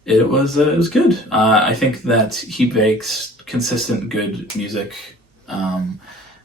It was good. I think that he makes consistent good music.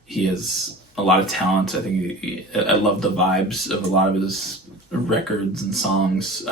He has a lot of talent. I think I love the vibes of a lot of his records and songs.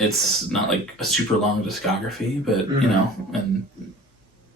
It's not like a super long discography, but and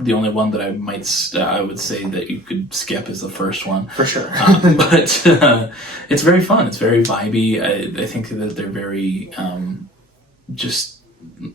the only one that I would say that you could skip is the first one. For sure. But it's very fun. It's very vibey. I think that they're very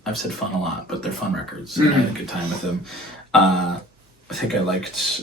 I've said fun a lot, but they're fun records. And I had a good time with them. I think I liked,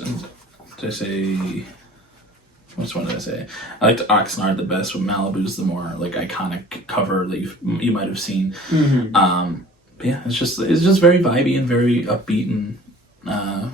which one did I say? I liked Oxnard the best, but Malibu's the more iconic cover that you might have seen. But yeah, it's just very vibey and very upbeat, and a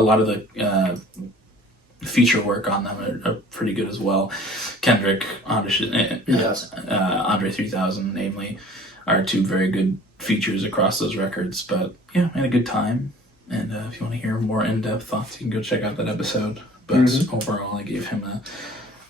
lot of the feature work on them are pretty good as well. Kendrick, Andre 3000, namely, are 2 very good features across those records. But yeah, I had a good time, and if you want to hear more in-depth thoughts, you can go check out that episode. But overall, I gave him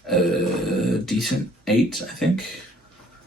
a decent 8, I think.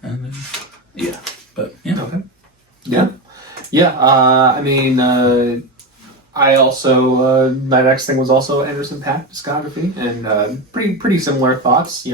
And but yeah. Okay. Yeah. I also my next thing was also Anderson .Paak discography, and pretty similar thoughts.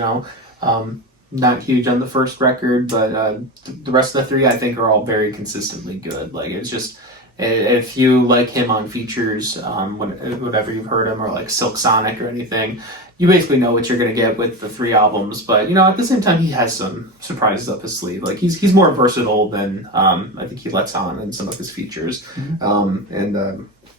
Not huge on the first record, but the rest of the 3 I think are all very consistently good. It's just, if you like him on features, whenever you've heard him, or Silk Sonic or anything, you basically know what you're going to get with the 3 albums. But at the same time, he has some surprises up his sleeve. He's more versatile than I think he lets on in some of his features. I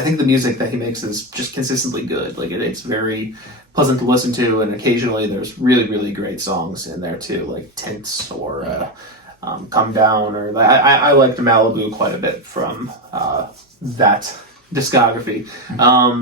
think the music that he makes is just consistently good. It's very pleasant to listen to, and occasionally there's really, really great songs in there too, like Tints or Come Down, or I liked Malibu quite a bit from that discography.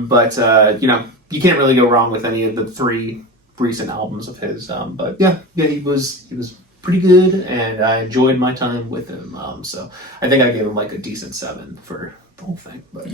But you know, you can't really go wrong with any of the 3 recent albums of his. But yeah, he was pretty good, and I enjoyed my time with him. So I think I gave him like a decent 7 for the whole thing. But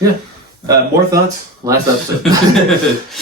yeah. More thoughts? Last episode.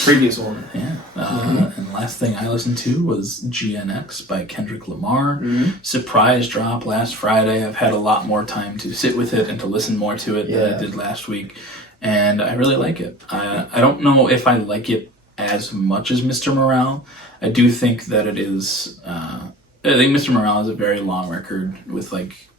Previous one. Yeah. And the last thing I listened to was GNX by Kendrick Lamar. Surprise drop last Friday. I've had a lot more time to sit with it and to listen more to it than I did last week. And I really like it. I don't know if I like it as much as Mr. Morale. I do think that it is... I think Mr. Morale is a very long record with like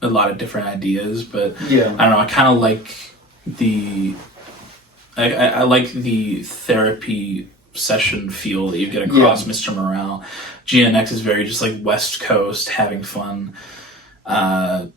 a lot of different ideas. But I don't know. I kind of like I like the therapy session feel that you get across Mr. Morale. GNX is very just like West Coast, having fun, calling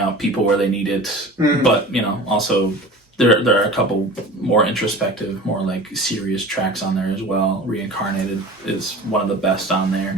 out people where they need it. But, you know, also there are a couple more introspective, more like serious tracks on there as well. Reincarnated is one of the best on there.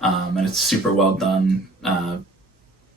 And it's super well done.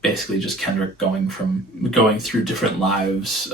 Basically just Kendrick going through different lives.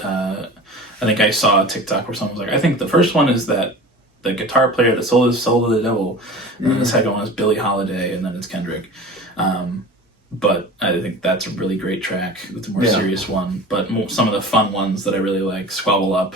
I think I saw a TikTok where someone was like, I think the first one is that the guitar player that sold his soul to the devil, and then the second one is Billie Holiday, and then it's Kendrick. But I think that's a really great track. It's a more serious one, but some of the fun ones that I really like, Squabble Up,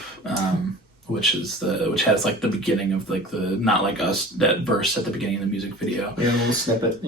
which has like the beginning of like the Not Like Us, that verse at the beginning of the music video. Yeah, a little snippet.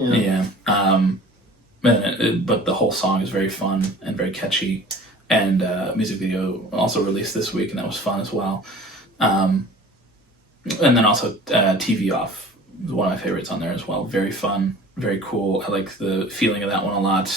But the whole song is very fun and very catchy, and music video also released this week, and that was fun as well. And then also TV Off is one of my favorites on there as well. Very fun, very cool. I like the feeling of that one a lot.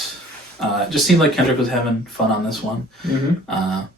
It just seemed like Kendrick was having fun on this one. And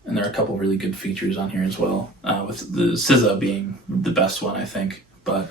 there are a couple really good features on here as well, with the SZA being the best one, I think. But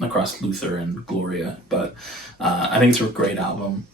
across Luther and Gloria. But I think it's a great album,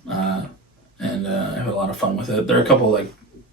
and I have a lot of fun with it. There are a couple like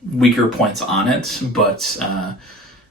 weaker points on it, but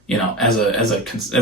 you know, as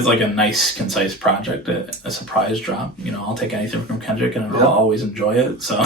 like a nice, concise project, a surprise drop. You know, I'll take anything from Kendrick, and I'll always enjoy it. So,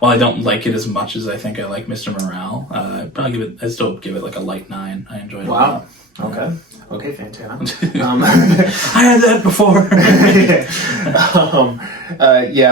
while I don't like it as much as I think I like Mr. Morale, I still give it like a light 9. I enjoyed it a lot. Okay, fantastic. I had that before.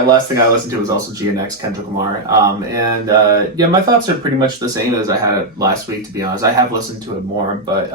Last thing I listened to was also GNX, Kendrick Lamar. My thoughts are pretty much the same as I had it last week, to be honest. I have listened to it more, but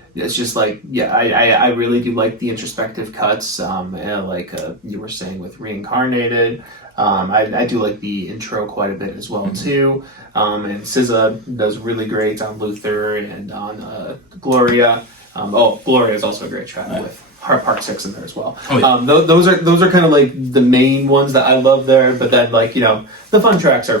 it's just like, I really do like the introspective cuts. And like you were saying with Reincarnated, I do like the intro quite a bit as well too. And SZA does really great on Luther and on Gloria. Gloria is also a great track with Part 6 in there as well. Those are kind of like the main ones that I love there. But then, like, you know, the fun tracks are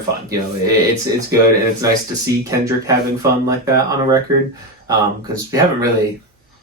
fun. You know, it's good, and it's nice to see Kendrick having fun like that on a record. Because we haven't really,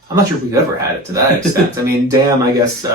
I'm not sure if we've ever had it to that extent. I mean, Damn, I guess,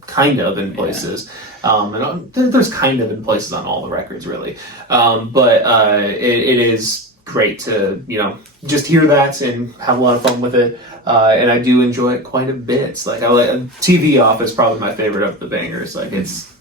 kind of in places. And there's kind of in places on all the records, really. But it is great to, you know, just hear that and have a lot of fun with it. And I do enjoy it quite a bit. Like, I like TV Off is probably my favorite of the bangers. Like,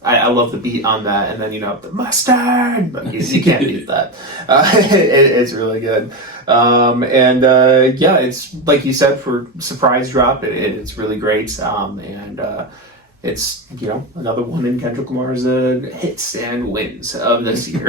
I love the beat on that, and then, you know, the mustard, but you can't beat that. It's really good. It's like you said, for surprise drop, it's really great. It's, you know, another one in Kendrick Lamar's hits and wins of this year.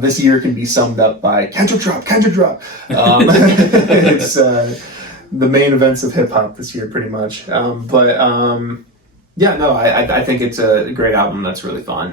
This year can be summed up by Kendrick drop. It's the main events of hip hop this year, pretty much. I think it's a great album that's really fun.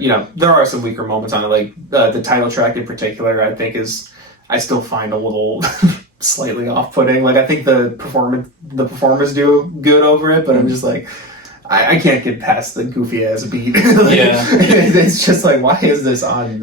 You know, there are some weaker moments on it, like the title track in particular, I think I still find a little slightly off-putting. Like, I think the performers do good over it, but I'm just like, I can't get past the goofy ass beat. It's just like, why is this on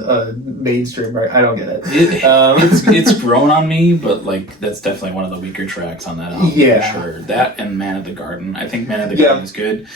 mainstream? I don't get it. It's grown on me, but like, that's definitely one of the weaker tracks on that album. For sure. That and Man of the Garden. I think Man of the Garden is good.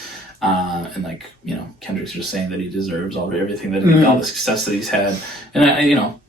And like, you know, Kendrick's just saying that he deserves everything that all the success that he's had, and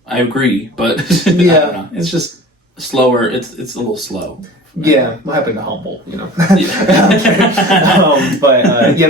I agree, but I don't know. It's just slower. It's a little slow. What happened to Humble, you know? Man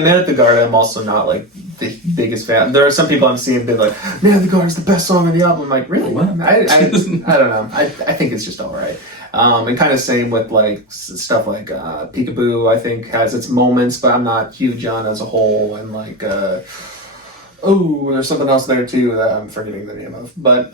at the Garden, I'm also not like the biggest fan. There are some people I'm seeing be like, "Man, the Garden's the best song on the album." I'm like, really? What? I don't know. I think it's just all right. And kind of same with like stuff like Peekaboo. I think has its moments, but I'm not huge on as a whole. And like, there's something else there too that I'm forgetting the name of. But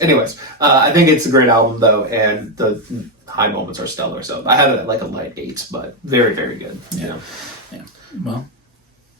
anyways, I think it's a great album though, and the high moments are stellar. So I have it at like a light 8, but very, very good. Yeah. Well,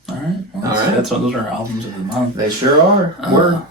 all right. Well, those are our albums of the month. They sure are.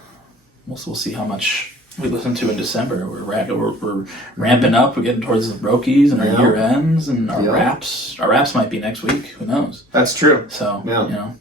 We'll see how much we listen to in December. We're ramping up. We're getting towards the Brokies and our year ends and our raps. Our raps might be next week. Who knows? That's true. So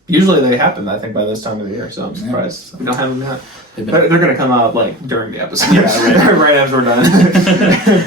usually they happen. I think by this time of the year. So I'm surprised we don't have them yet. They're going to come out like during the episode. Yeah, right after we're done.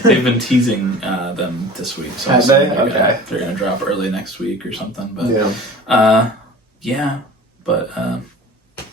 They've been teasing them this week. So have they? Okay. They're going to drop early next week or something. But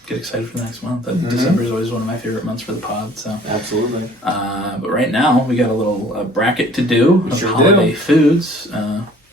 get excited for the next month. December is always one of my favorite months for the pod. So absolutely. But right now we got a little bracket to do of holiday foods.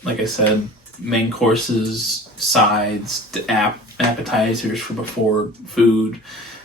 Like I said, main courses, sides, appetizers for before food,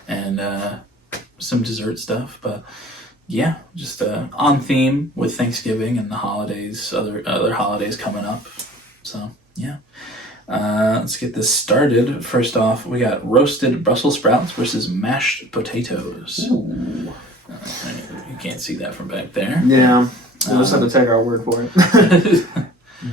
and some dessert stuff. But yeah, just on theme with Thanksgiving and the holidays, other holidays coming up. So yeah. Let's get this started. First off, we got roasted Brussels sprouts versus mashed potatoes. You can't see that from back there. Yeah, we'll just have to take our word for it.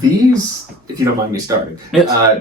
These, if you don't mind me starting,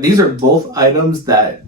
these are both items that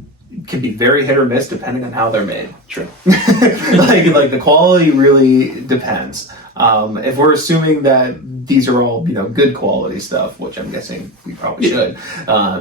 can be very hit or miss depending on how they're made. True. like the quality really depends. If we're assuming that these are all, good quality stuff, which I'm guessing we probably should,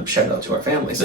shout out to our families.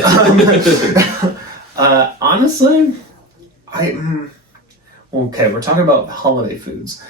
Honestly, we're talking about holiday foods.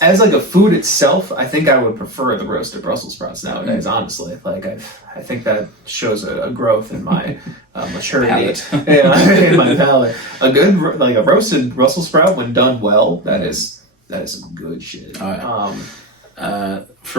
As like a food itself, I think I would prefer the roasted Brussels sprouts nowadays, honestly. Like I think that shows a growth in my maturity in my palate. A good a roasted Brussels sprout when done well, that is some good shit. For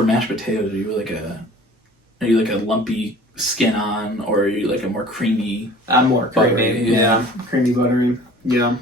mashed potatoes, are you like a lumpy skin on, or are you like a more creamy? I'm more creamy. Creamy buttery. Yeah.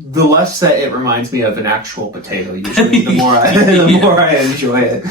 The less that it reminds me of an actual potato, usually, the more I enjoy it.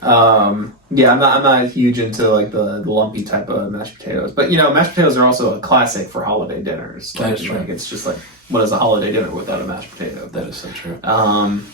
I'm not huge into like the lumpy type of mashed potatoes, but mashed potatoes are also a classic for holiday dinners. That is true. Like, it's just like, what is a holiday dinner without a mashed potato? That is so true.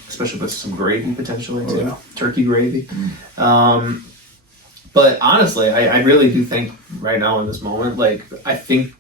Especially with some gravy potentially too, turkey gravy. But honestly, I really do think right now in this moment, like I think.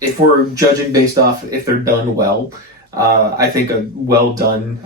If we're judging based off if they're done well, I think a well done,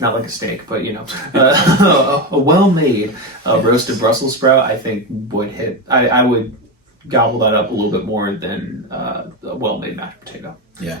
not like a steak, but a well made roasted Brussels sprout, I think would hit. I would gobble that up a little bit more than a well made mashed potato. Yeah.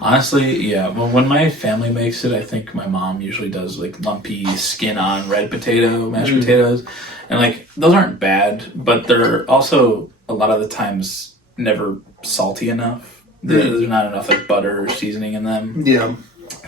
Honestly, well, when my family makes it, I think my mom usually does like lumpy skin on red potato mashed potatoes, and like those aren't bad, but they're also a lot of the times never salty enough. There's not enough like butter or seasoning in them. Yeah.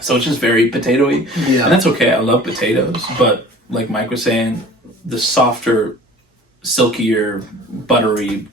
So it's just very potatoey. Yeah. And that's okay. I love potatoes, but like Mike was saying, the softer, silkier, buttery,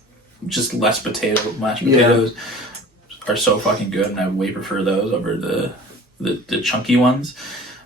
just less potato mashed potatoes are so fucking good, and I way prefer those over the chunky ones.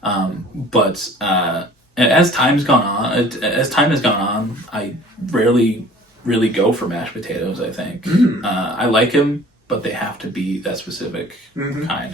But as time has gone on, I rarely really go for mashed potatoes. I think I like them, but they have to be that specific kind.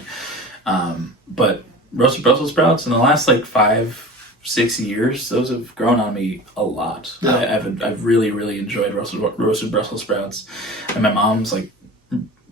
But roasted Brussels sprouts in the last like 5-6 years, those have grown on me a lot. I've really enjoyed roasted Brussels sprouts, and my mom's like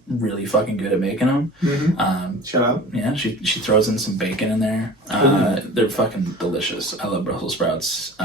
really fucking good at making them. Shut up. Yeah, she throws in some bacon in there. They're fucking delicious. I love Brussels sprouts.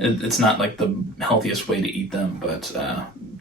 It's not like the healthiest way to eat them, but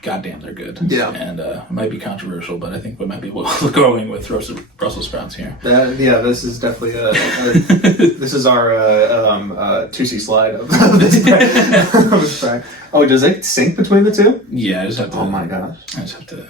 goddamn, they're good. Yeah. And it might be controversial, but I think we might be going with roasted Brussels sprouts here. This is definitely this is our 2C slide of this track. Oh, does it sync between the two? Yeah, I just have to. Oh my gosh. I just have to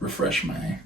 refresh my.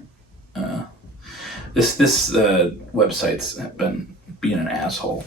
This website's been being an asshole.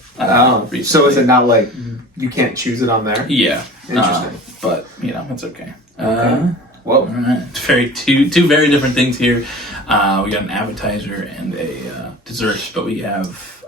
So is it not like you can't choose it on there? Yeah. Interesting. But, it's okay. Whoa. All right. Two very different things here. We got an appetizer and a dessert, but we have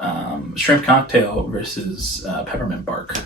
shrimp cocktail versus peppermint bark.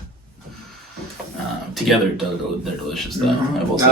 Together, they're delicious, though. I will say.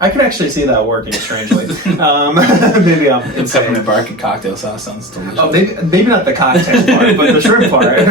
I could actually see that working strangely. Maybe I'm insane. Peppermint bark and cocktail sauce sounds delicious. Oh, maybe not the cocktail part, but the shrimp part.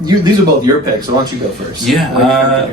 These are both your picks, so why don't you go first? Yeah.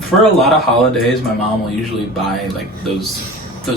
For a lot of holidays, my mom will usually buy like those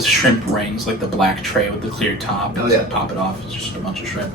shrimp rings, like the black tray with the clear top. Oh, yeah. Pop it off. It's just a bunch of shrimp.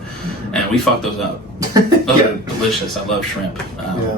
And we fuck those up. Those are delicious. I love shrimp.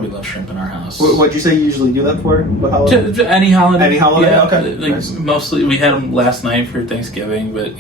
We love shrimp in our house. What'd you say you usually do that for? What holiday? Any holiday. Any holiday? Yeah, Okay. Nice. Mostly, we had them last night for Thanksgiving, but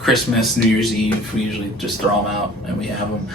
Christmas, New Year's Eve, we usually just throw them out and we have them.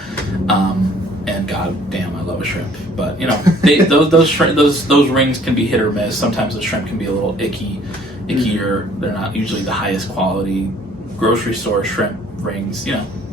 And god damn, I love a shrimp. But those rings can be hit or miss. Sometimes the shrimp can be a little ickier. They're not usually the highest quality grocery store shrimp rings.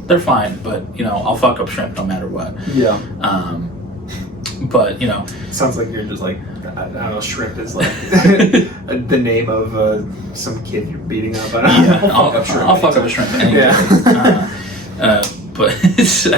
They're fine, but I'll fuck up shrimp no matter what. Yeah. But sounds like you're just like, I don't know, shrimp is like the name of some kid you're beating up. I'll fuck up a shrimp anyway. Yeah. But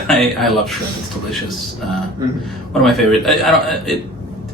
I love shrimp. It's delicious. One of my favorite.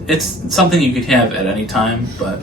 It's something you could have at any time, but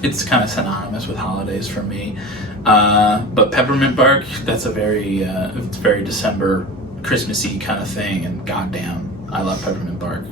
it's kind of synonymous with holidays for me. But peppermint bark, that's a it's very December, Christmassy kind of thing. And goddamn, I love peppermint bark.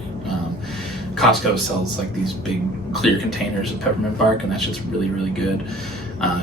Costco sells like these big clear containers of peppermint bark, and that's just really, really good.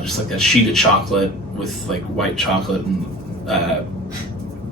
Just like that sheet of chocolate with like white chocolate and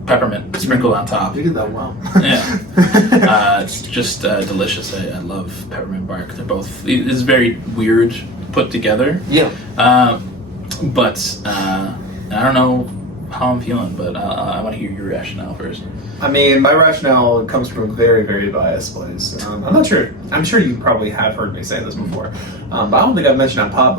peppermint sprinkled on top. You did that well. Yeah. It's just delicious. I love peppermint bark. They're both. It's very weird put together. Yeah. But I don't know how I'm feeling, but I want to hear your rationale first. I mean, my rationale comes from a very, very biased place. I'm not sure. I'm sure you probably have heard me say this before, but I don't think I've mentioned on pod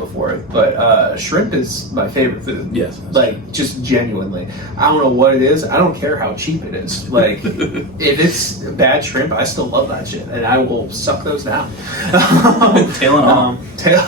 before. But shrimp is my favorite food. Yes, like just genuinely. I don't know what it is. I don't care how cheap it is. Like if it's bad shrimp, I still love that shit, and I will suck those down. Tail and all. Tail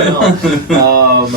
and all.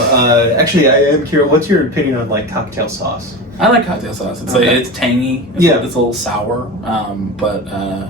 Actually, I am curious. What's your opinion on like cocktail sauce? I like cocktail sauce. It's like it's tangy. It's a little sour, but I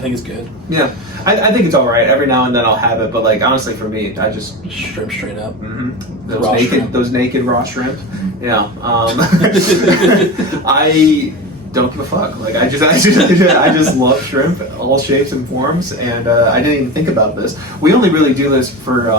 think it's good. Yeah, I think it's all right. Every now and then I'll have it, but like honestly, for me, I just shrimp straight up. Mm-hmm. Those naked raw shrimp. Mm-hmm. Yeah. I don't give a fuck. Like I just love shrimp, all shapes and forms, and I didn't even think about this. We only really do this for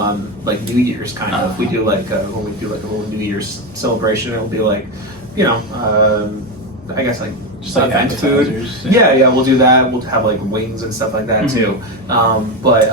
like New Year's kind of. We do like when we do like a little New Year's celebration, it'll be like. I guess like just like event food. Yeah, we'll do that. We'll have like wings and stuff like that too. But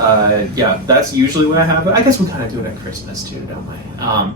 that's usually what I have. I guess we kind of do it at Christmas too, don't we?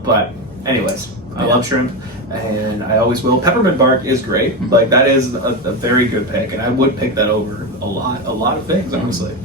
But anyways, I love shrimp, and I always will. Peppermint bark is great. Like that is a very good pick, and I would pick that over a lot of things. Honestly,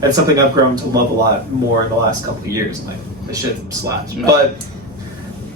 that's something I've grown to love a lot more in the last couple of years. Like the shit slaps, but.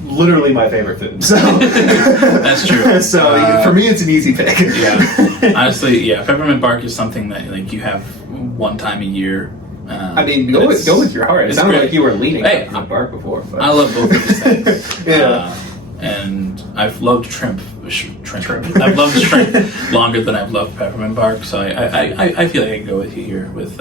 Literally my favorite food. So that's true. So for me, it's an easy pick. Yeah, honestly, peppermint bark is something that like you have one time a year. I mean, go with your heart. It sounded like you were leaning on bark before. But. I love both of these things. Yeah, and I've loved shrimp. I've loved shrimp longer than I've loved peppermint bark, so I feel like I can go with you here with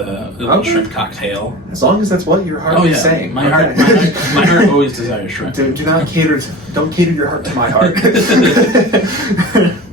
a little shrimp cocktail. As long as that's what your heart is saying. My heart always desires shrimp. Do not don't cater your heart to my heart.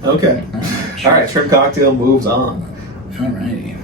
Okay. All right, shrimp cocktail moves on. Alrighty.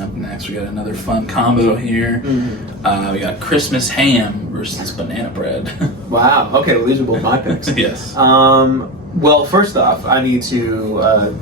Up next, we got another fun combo here. Mm-hmm. We got Christmas ham versus banana bread. Wow. Okay. Well, these are both my picks. Yes. Well, first off, I need to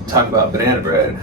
talk about banana bread.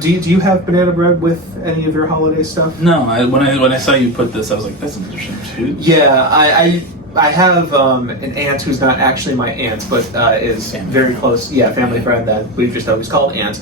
Do you have banana bread with any of your holiday stuff? No. When I saw you put this, I was like, that's interesting too. Yeah. I have an aunt who's not actually my aunt, but is very close. Yeah, family friend that we've just always called aunt.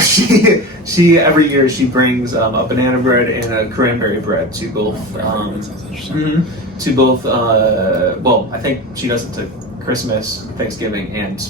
She every year she brings a banana bread and a cranberry bread to both. That sounds interesting. Mm-hmm, to both. Well, I think she does it to Christmas, Thanksgiving, and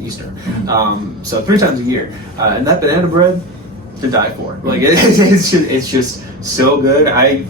Easter. So 3 times a year. And that banana bread, to die for. Like it's just so good. I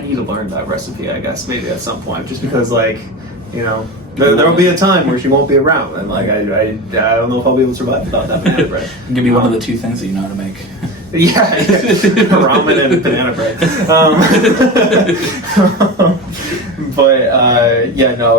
need to learn that recipe, I guess, maybe at some point, just because there'll be a time where she won't be around, and like I don't know if I'll be able to survive without that banana bread. Give me one of the 2 things that you know how to make. Yeah. Ramen and banana bread.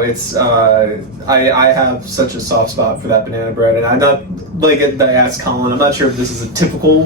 It's I have such a soft spot for that banana bread, and I'm not, like I asked Colin, I'm not sure if this is a typical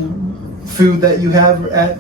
food that you have at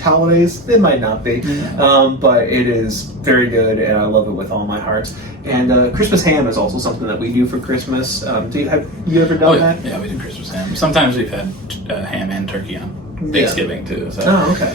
holidays. It might not be, but it is very good, and I love it with all my heart. And Christmas ham is also something that we do for Christmas. Have you ever done that? Yeah, we do Christmas ham. Sometimes we've had ham and turkey on Thanksgiving too. So. Oh, okay.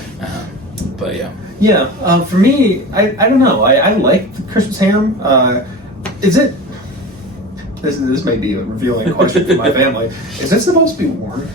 But yeah. Yeah, for me, I don't know. I like the Christmas ham. Is it? This may be a revealing question for my family. Is it supposed to be warm?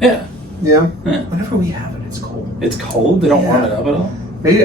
Yeah. Yeah. Whenever we have it, it's cold. It's cold. They don't warm it up at all. Maybe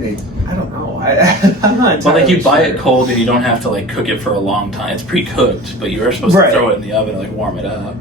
they. I don't know. I'm not. Well, like you buy it cold and you don't have to like cook it for a long time. It's pre-cooked, but you are supposed to throw it in the oven and like warm it up.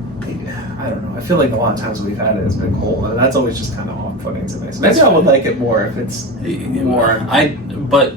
I don't know. I feel like a lot of times we've had it's been cold, and that's always just kind of off-putting to me. So maybe I would like it more if it's warm. But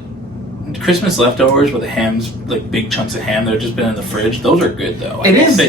Christmas leftovers with the hams, like big chunks of ham that have just been in the fridge, those are good though.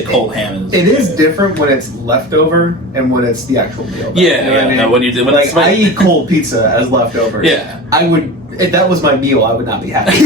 Cold ham is different when it's leftover and when it's the actual meal. When you do, I eat cold pizza as leftovers. Yeah, I would. If that was my meal, I would not be happy.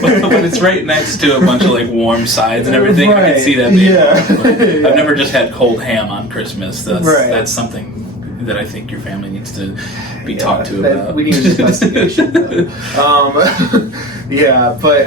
But it's right next to a bunch of like warm sides and everything. Right. I can see that being warm. I've never just had cold ham on Christmas. That's something that I think your family needs to be talked to about. We need an investigation. But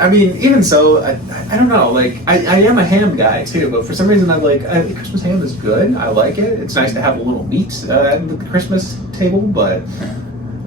I mean, even so, I don't know. Like, I am a ham guy too, but for some reason, Christmas ham is good. I like it. It's nice to have a little meat at the Christmas table, but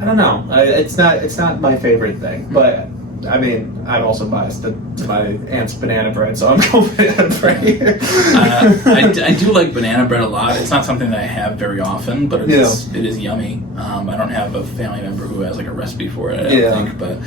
I don't know. It's not my favorite thing, but. I mean, I'm also biased to my aunt's banana bread, so I'm going banana bread here. I do like banana bread a lot. It's not something that I have very often, but it is yummy. I don't have a family member who has like a recipe for it, I don't think, but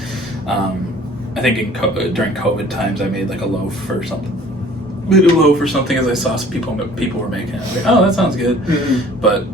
I think during COVID times I made like a loaf or something. As I saw some people were making it. I was like, oh, that sounds good. Mm-hmm. But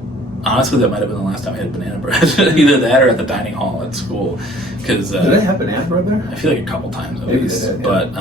honestly, that might have been the last time I had banana bread. Either that or at the dining hall at school. Do they have banana bread there? I feel like a couple times at least. But,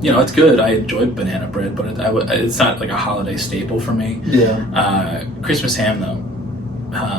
it's good. I enjoy banana bread, but it's not like a holiday staple for me. Yeah. Christmas ham, though.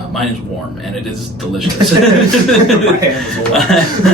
Mine is warm, and it is delicious. My ham is warm.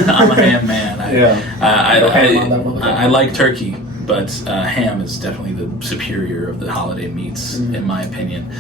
I'm a ham man. I like turkey, but ham is definitely the superior of the holiday meats, in my opinion.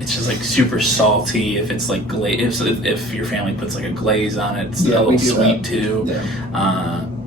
It's just like super salty. If it's like if your family puts like a glaze on it, it's a little sweet too. Yeah.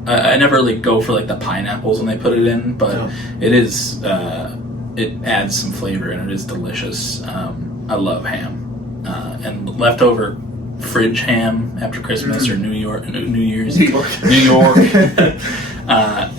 I never really go for like the pineapples when they put it in, but it is it adds some flavor and it is delicious. I love ham and leftover fridge ham after Christmas or New Year's. New York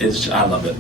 is I love it.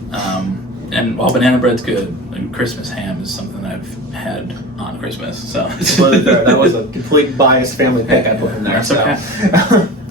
And while banana bread's good, Christmas ham is something I've had on Christmas. So that was a complete biased family pick I put in there. That's okay.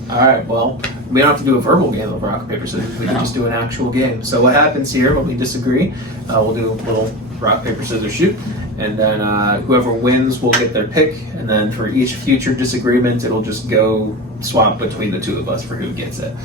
All right, well, we don't have to do a verbal game of rock, paper, scissors. We can just do an actual game. So what happens here when we disagree, we'll do a little rock, paper, scissors shoot. And then whoever wins will get their pick. And then for each future disagreement, it'll just go swap between the two of us for who gets it.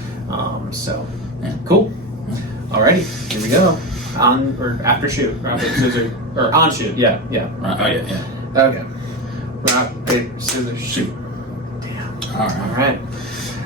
Cool. Alrighty, here we go. On or after shoot, rock, paper, scissors, or on shoot. Yeah. Yeah. Okay. Rock, paper, scissors, shoot. Damn. All right.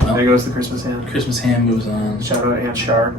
Well, there goes the Christmas ham. Christmas ham moves on. Shout out Aunt Char.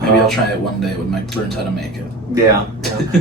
Maybe I'll try it one day when Mike learns how to make it. Yeah.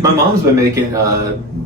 My mom's been making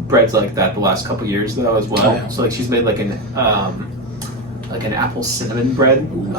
breads like that the last couple years though as well. Oh, yeah. So like she's made like an apple cinnamon bread. Ooh,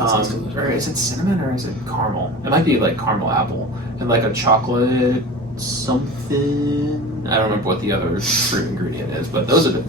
or is it cinnamon or is it caramel? It might be like caramel apple and like a chocolate something. I don't remember what the other fruit ingredient is, but those are good.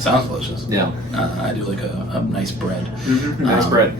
Sounds delicious. Yeah. I do like a nice bread. Mm-hmm. Nice bread.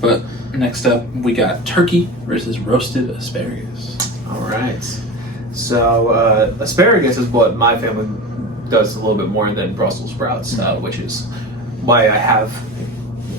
But next up, we got turkey versus roasted asparagus. All right. So asparagus is what my family does a little bit more than Brussels sprouts, which is why I have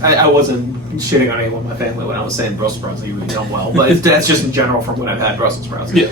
I wasn't shitting on anyone in my family when I was saying Brussels sprouts are usually done well, but that's just in general from when I've had Brussels sprouts. Yeah.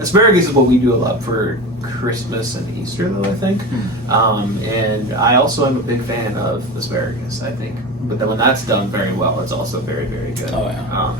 Asparagus is what we do a lot for Christmas and Easter, though, I think. And I also am a big fan of asparagus, I think. But then when that's done very well, it's also very, very good. Oh, yeah.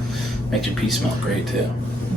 Makes your pee smell great, too.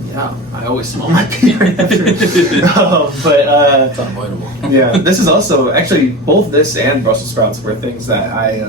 Yeah, I always smell my pee right after. It's unavoidable. Yeah, this is also, actually, both this and Brussels sprouts were things that I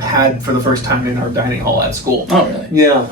had for the first time in our dining hall at school. Oh, really? Yeah,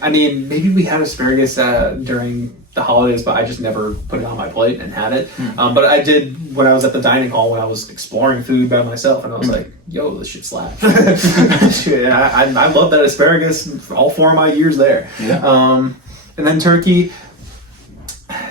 I mean, maybe we had asparagus during the holidays, but I just never put it on my plate and had it. But I did when I was at the dining hall, when I was exploring food by myself, and I was like, yo, this shit slaps. I love that asparagus for all 4 of my years there. Yeah. And then turkey.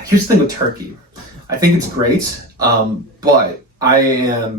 Here's the thing with turkey. I think it's great, but I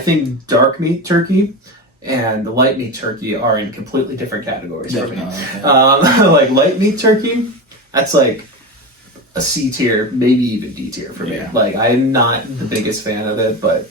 think dark meat turkey and light meat turkey are in completely different categories for me. Yeah. Like light meat turkey, that's like a C tier, maybe even D tier for me. Yeah. Like, I'm not the biggest fan of it, but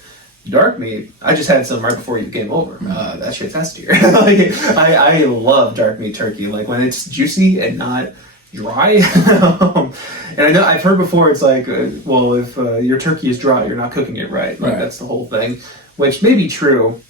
dark meat, I just had some right before you came over. That shit's S tier. Like, I love dark meat turkey. Like, when it's juicy and not dry. And I know I've heard before, it's like, well, if your turkey is dry, you're not cooking it right. Like, that's the whole thing, which may be true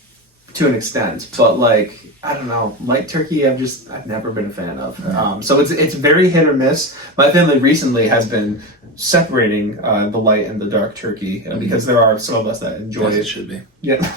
to an extent, but like, I don't know, light turkey, I've never been a fan of. So it's very hit or miss. My family recently has been separating the light and the dark turkey because there are some of us that enjoy it. It should be. Yeah,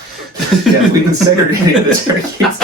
yeah, we've been segregating the turkeys.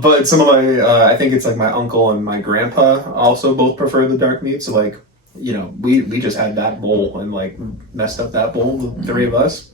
But some of my, I think it's like my uncle and my grandpa also both prefer the dark meat. So like, you know, we just had that bowl and like messed up that bowl, the 3 of us.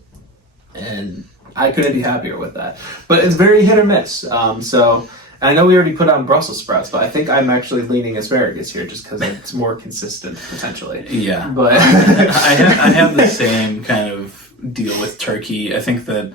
And I couldn't be happier with that. But it's very hit or miss. And I know we already put on Brussels sprouts, but I think I'm actually leaning asparagus here just because it's more consistent, potentially. Yeah. But I have the same kind of deal with turkey. I think that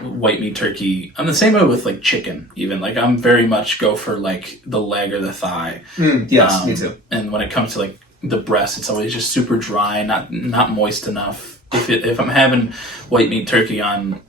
white meat turkey, I'm the same way with like chicken, even. Like, I'm very much go for like the leg or the thigh. Yes, me too. And when it comes to like the breast, it's always just super dry, not moist enough. If I'm having white meat turkey on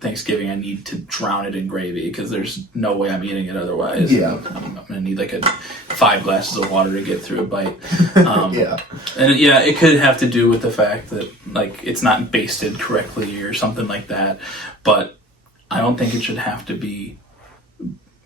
Thanksgiving, I need to drown it in gravy because there's no way I'm eating it otherwise. Yeah. I'm gonna need like 5 glasses of water to get through a bite. Yeah. And yeah, it could have to do with the fact that like it's not basted correctly or something like that. But I don't think it should have to be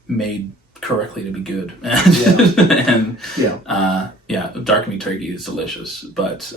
made correctly to be good. And dark meat turkey is delicious, but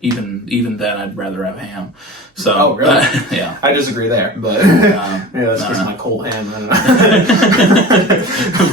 even then I'd rather have ham. So oh, really? Yeah, I disagree there, but yeah, that's just my cold ham. I don't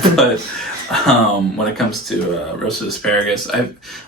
know. But when it comes to roasted asparagus,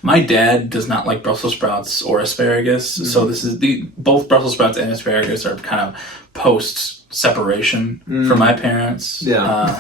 my dad does not like Brussels sprouts or asparagus, so this is both Brussels sprouts and asparagus are kind of post separation for my parents. Yeah.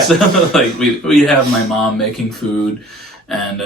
So like we have my mom making food, and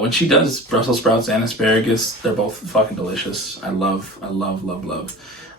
when she does Brussels sprouts and asparagus, they're both fucking delicious. I love. I'm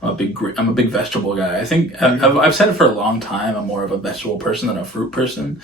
a big vegetable guy. I think I've said it for a long time. I'm more of a vegetable person than a fruit person.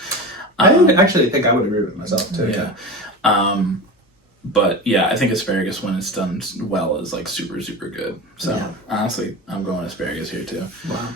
I actually think I would agree with myself too. Yeah. But yeah, I think asparagus when it's done well is like super, super good. So honestly, I'm going asparagus here too. Wow.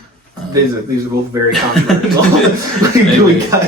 These are both very controversial.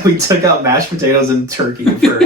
we took out mashed potatoes and turkey for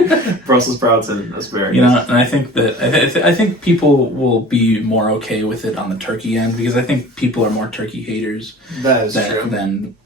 Brussels sprouts and asparagus. You know, and I think that I think people will be more okay with it on the turkey end because I think people are more turkey haters than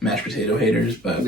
mashed potato haters. But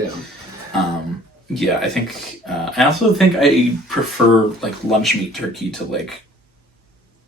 yeah, I think I also think I prefer like lunch meat turkey to like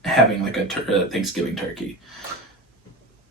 having like a Thanksgiving turkey.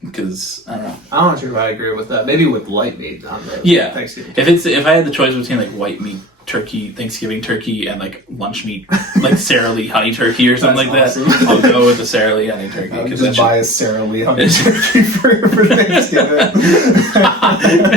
Because I don't know. I'm not sure if I agree with that. Maybe with light meat on the Thanksgiving. If I had the choice between like white meat turkey, Thanksgiving turkey, and like lunch meat, like Sara Lee honey turkey or something like awesome. that, I'll go with the Sara Lee honey turkey. I'll just buy a Sara Lee honey turkey for Thanksgiving.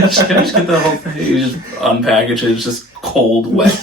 Just get the whole thing. You just unpackage it. It's just cold, wet,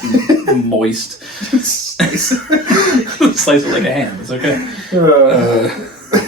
and moist. Slice it like a ham. It's okay.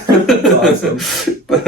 That's awesome. But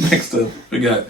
next up, we got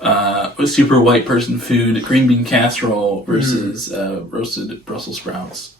a super white person food: green bean casserole versus roasted Brussels sprouts.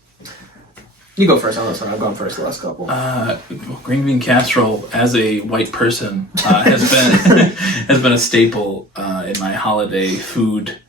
You go first on this one. I've gone first the last couple. Green bean casserole, as a white person, has been a staple in my holiday food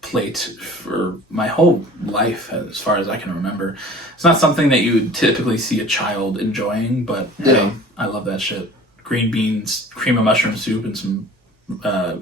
plate for my whole life, as far as I can remember. It's not something that you would typically see a child enjoying, but hey, I love that shit. Green beans, cream of mushroom soup, and some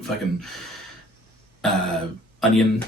fucking onion,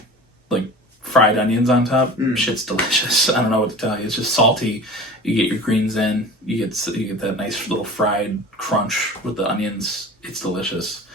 like fried onions on top. Shit's delicious. I don't know what to tell you. It's just salty. You get your greens in. You get that nice little fried crunch with the onions. It's delicious.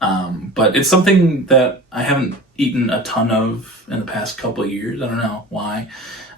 But it's something that I haven't eaten a ton of in the past couple of years. I don't know why.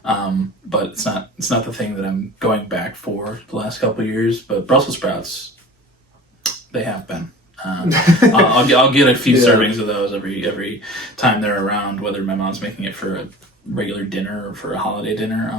But it's not the thing that I'm going back for the last couple of years. But Brussels sprouts, they have been. I'll get a few servings of those every time they're around, whether my mom's making it for a regular dinner or for a holiday dinner.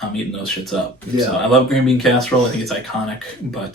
I'm eating those shits up. Yeah. So I love green bean casserole. I think it's iconic, but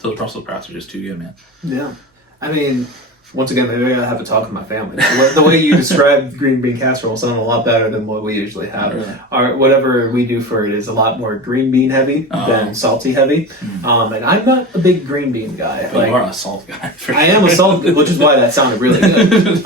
those Brussels sprouts are just too good, man. Yeah. I mean, once again, maybe I gotta have a talk with my family. The way you described green bean casserole sounds a lot better than what we usually have. Really? Whatever we do for it is a lot more green bean heavy than salty heavy. And I'm not a big green bean guy. But you are a salt guy. I am a salt, which is why that sounded really good.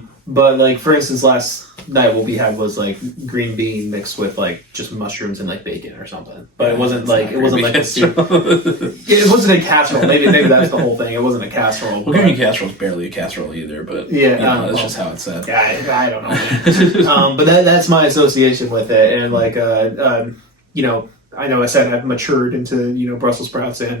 But like, for instance, last night what we had was like green bean mixed with like just mushrooms and like bacon or something. But it wasn't like a soup. It wasn't a casserole. Maybe that's the whole thing. It wasn't a casserole. Well, green bean casserole is barely a casserole either. But that's just how it's said. Yeah, I don't know. But that's my association with it, and like I know I said I've matured into, Brussels sprouts and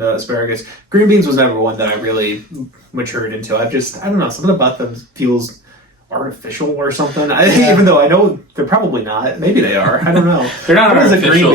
asparagus. Green beans was never one that I really matured into. I don't know, something about them feels artificial or something. Even though I know they're probably not. Maybe they are. I don't know. They're not artificial.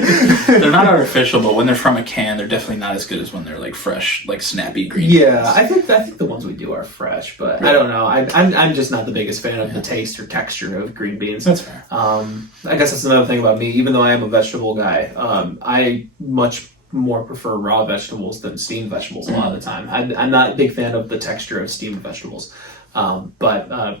They're not artificial, but when they're from a can, they're definitely not as good as when they're like fresh, like snappy green beans. Yeah, I think the ones we do are fresh, but I don't know. I'm just not the biggest fan of the taste or texture of green beans. That's fair. I guess that's another thing about me. Even though I am a vegetable guy, I much more prefer raw vegetables than steamed vegetables a lot of the time. I'm not a big fan of the texture of steamed vegetables. But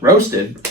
roasted,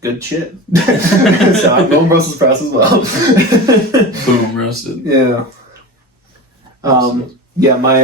good shit. So I'm going Brussels sprouts as well. Boom, roasted. Yeah. My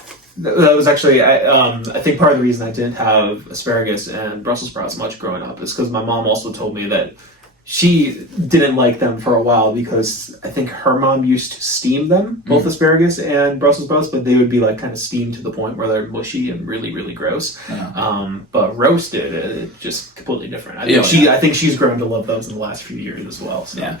that was actually I think part of the reason I didn't have asparagus and Brussels sprouts much growing up is because my mom also told me that she didn't like them for a while because I think her mom used to steam them, both asparagus and Brussels sprouts, but they would be like kind of steamed to the point where they're mushy and really, really gross. But roasted, just completely different. I think she's grown to love those in the last few years as well. So. Yeah,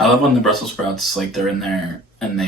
I love when the Brussels sprouts, like they're in there and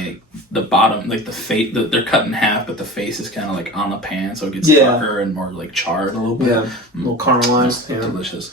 the bottom, like the face, they're cut in half, but the face is kind of like on the pan, so it gets darker and more like charred a little bit. Yeah, a little caramelized. Yeah. Delicious.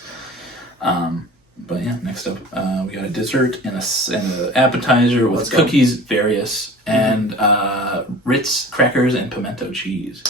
But yeah, next up, we got a dessert and an appetizer with cookies, various, and Ritz crackers and pimento cheese.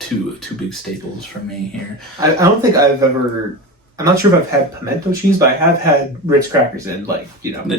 Two big staples for me here. I don't think I've ever. I'm not sure if I've had pimento cheese, but I have had Ritz crackers and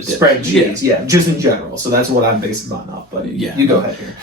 spread cheese. Yeah, just in general. So that's what I'm basing mine off. But you go ahead here.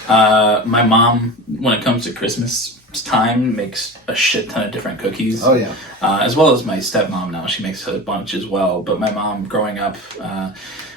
My mom, when it comes to Christmas time, makes a shit ton of different cookies. Oh yeah. As well as my stepmom now, she makes a bunch as well. But my mom, growing up,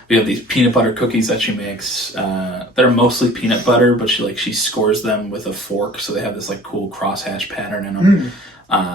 we have these peanut butter cookies that she makes. They're mostly peanut butter, but she scores them with a fork, so they have this like cool crosshatch pattern in them.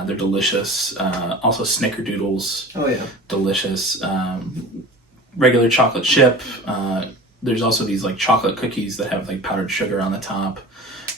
They're delicious. Also snickerdoodles. Oh yeah. Delicious. Regular chocolate chip. There's also these like chocolate cookies that have like powdered sugar on the top.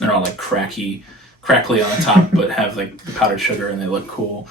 They're all like crackly on the top, but have like the powdered sugar and they look cool.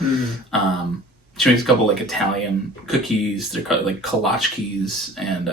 She makes a couple like Italian cookies. They're called like kolaczkis and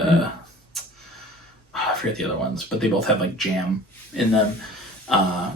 I forget the other ones, but they both have like jam in them.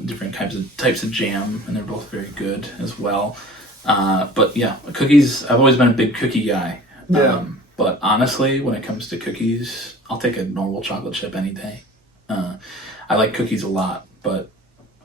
Different types of jam, and they're both very good as well. But yeah, cookies. I've always been a big cookie guy. But honestly, when it comes to cookies, I'll take a normal chocolate chip any day. I like cookies a lot, but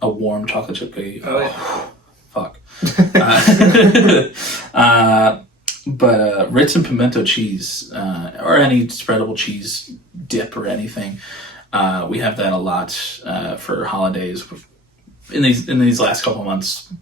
a warm chocolate chip cookie. Fuck. But Ritz and pimento cheese, or any spreadable cheese dip or anything, we have that a lot for holidays. In these last couple months,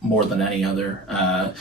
more than any other.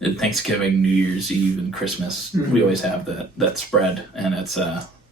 at Thanksgiving, New Year's Eve, and Christmas, we always have that spread, and it's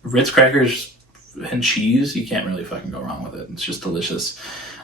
Ritz crackers and cheese. You can't really fucking go wrong with it. It's just delicious.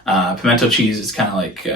Pimento cheese is kind of like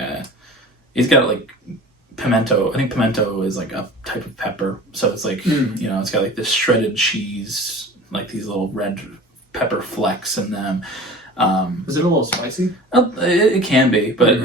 it's got like pimento. I think pimento is like a type of pepper, so it's like it's got like this shredded cheese, like these little red pepper flecks in them. Is it a little spicy? It can be, but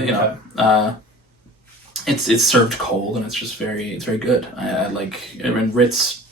it's served cold, and it's very good. I like, and Ritz.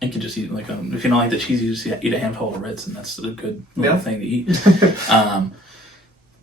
You can just eat like if you don't like the cheese, you just eat a handful of Ritz, and that's a good little thing to eat.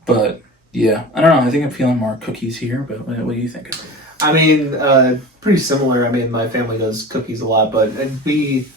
But yeah, I don't know. I think I'm feeling more cookies here. But what do you think? I mean, pretty similar. I mean, my family does cookies a lot, but we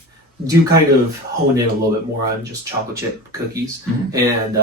do kind of hone in a little bit more on just chocolate chip cookies, and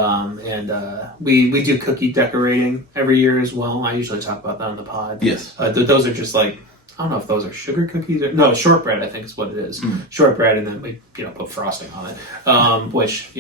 we do cookie decorating every year as well. I usually talk about that on the pod. Yes, those are just like, I don't know if those are sugar cookies or no, shortbread. I think is what it is. Shortbread, and then we put frosting on it, which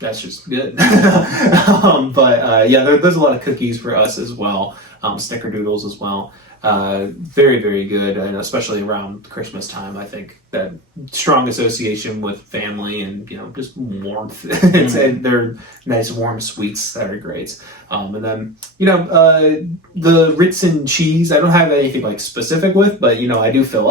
that's just good. But there's a lot of cookies for us as well. Snickerdoodles as well. Very, very good, and especially around Christmas time. I think that strong association with family and just warmth. And they're nice warm sweets that are great. And then the Ritz and cheese, I don't have anything like specific with, but I do fill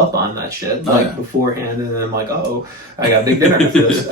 up on that shit beforehand, and then I'm like, I got a big dinner after this.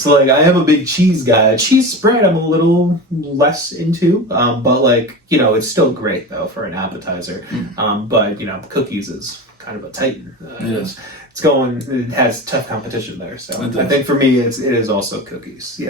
So like I am a big cheese guy. Cheese spread I'm a little less into, but like it's still great though for an appetizer. But cookies is kind of a titan. It has tough competition there. So I think for me it is also cookies.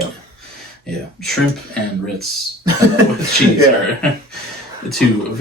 Yeah, shrimp and Ritz with cheese are the two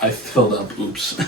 I filled up. Oops.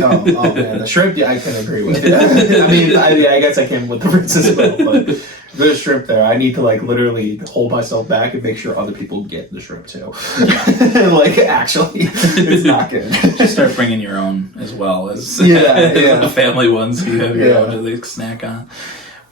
oh man, the shrimp. Yeah, I can agree with it. I guess I can with the Ritz as well. But there's shrimp there. I need to like literally hold myself back and make sure other people get the shrimp too. Like actually, it's not good. Just start bringing your own as well as the family ones. You have your own to like, snack on.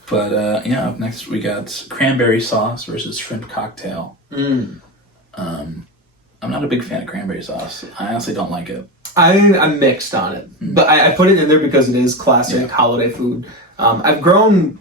But up next we got cranberry sauce versus shrimp cocktail. I'm not a big fan of cranberry sauce. I honestly don't like it. I'm mixed on it, but I put it in there because it is classic holiday food. I've grown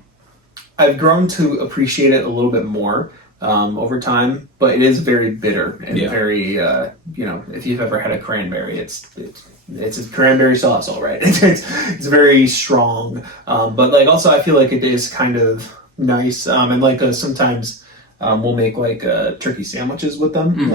to appreciate it a little bit more over time, but it is very bitter and very if you've ever had a cranberry, it's a cranberry sauce, all right. It's very strong, but like also I feel like it is kind of nice, and like sometimes we'll make like turkey sandwiches with them,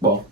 well.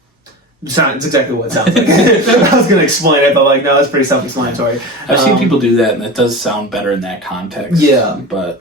It's exactly what it sounds like. I was going to explain it, but like, no, it's pretty self-explanatory. I've seen people do that, and it does sound better in that context. Yeah. But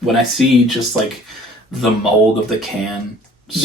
when I see just like the mold of the can, just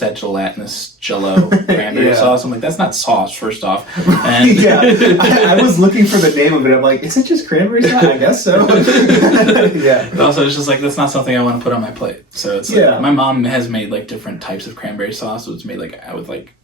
that gelatinous Jello cranberry sauce, I'm like, that's not sauce, first off. And I was looking for the name of it. I'm like, is it just cranberry sauce? I guess so. But also, it's just like, that's not something I want to put on my plate. So it's like, my mom has made like different types of cranberry sauce. So it's made like with like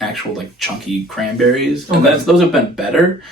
actual like chunky cranberries, and those have been better.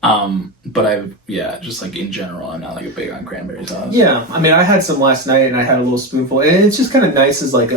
But just like in general, I'm not like a big on cranberry sauce. Yeah, I mean, I had some last night, and I had a little spoonful, and it's just kind of nice as like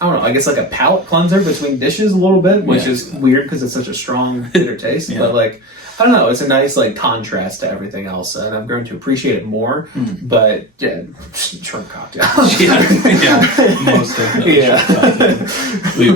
I don't know, I guess like a palate cleanser between dishes a little bit, which is weird because it's such a strong, bitter taste. But like, I don't know, it's a nice like contrast to everything else, and I'm going to appreciate it more. But shrimp cocktail. Most definitely.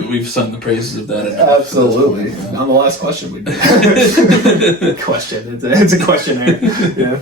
We've sung the praises of that enough. Absolutely. On the last question we did. Question. It's a questionnaire. Yeah.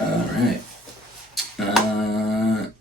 All right.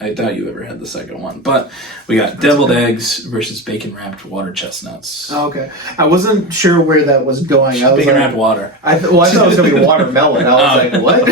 I doubt you ever had the second one, but we got deviled eggs versus bacon wrapped water chestnuts. Oh, okay, I wasn't sure where that was going. Bacon wrapped water. I thought it was going to be watermelon. I was like, what?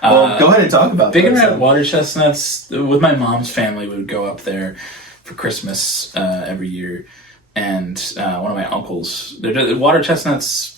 Well, go ahead and talk about bacon wrapped water chestnuts. With my mom's family, we would go up there for Christmas every year, and one of my uncles. Water chestnuts.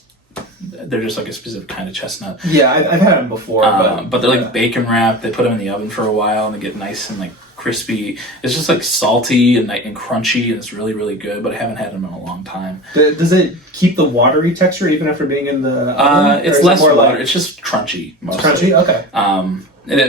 They're just like a specific kind of chestnut. Yeah, I've had them before. But they're like bacon wrapped. They put them in the oven for a while, and they get nice and like crispy. It's just like salty and crunchy, and it's really, really good. But I haven't had them in a long time. Does it keep the watery texture even after being in the oven? It's less water. It's just crunchy mostly. It's crunchy? Okay.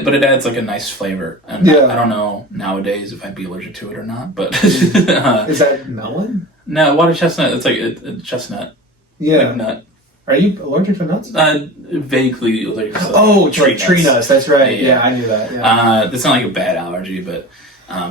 But it adds like a nice flavor. And I don't know nowadays if I'd be allergic to it or not. But is that melon? No, water chestnut. It's like a chestnut. Yeah. Like nut. Are you allergic to nuts? Vaguely allergic to tree nuts. That's right. Yeah, I knew that. Yeah. It's not like a bad allergy, but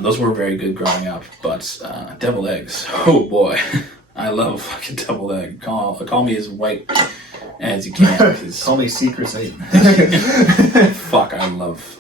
those were very good growing up. But deviled eggs, oh boy, I love a fucking deviled egg. Call me as white as you can. Call me secrecy. Fuck, I love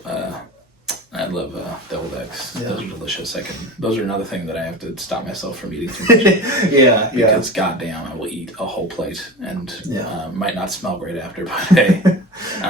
deviled eggs. Yeah. Those are delicious. Those are another thing that I have to stop myself from eating too much. Yeah. Because goddamn, I will eat a whole plate and might not smell great after, but hey,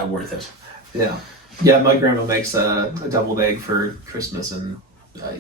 worth it. Yeah. Yeah, my grandma makes a deviled egg for Christmas and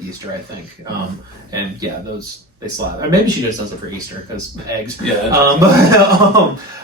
Easter, I think. And yeah, those they slap. Or maybe she just does it for Easter because eggs. Yeah.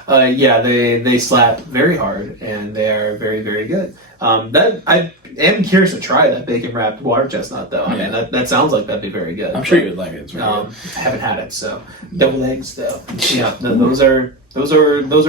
They slap very hard and they are very, very good. That I am curious to try that bacon wrapped water chestnut though. I mean that sounds like that'd be very good. I'm sure you would like it. It's really good. I haven't had it, so deviled eggs though. Yeah, those are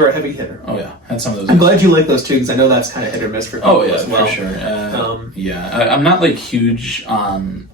a heavy hitter. Oh yeah, had some of those. I'm glad you like those too because I know that's kind of hit or miss for people as well. For sure. I'm not like huge on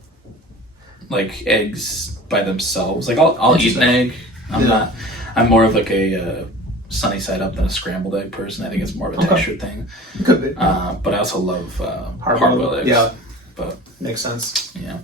like eggs by themselves. Like I'll eat an egg. I'm more of like a sunny side up than a scrambled egg person. I think it's more of a texture thing. Could be. But I also love hard-boiled eggs. Yeah, but makes sense. Yeah.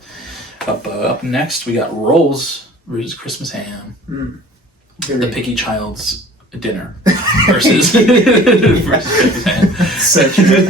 Up next we got rolls versus Christmas ham. The picky child's dinner versus Christmas ham. So cute.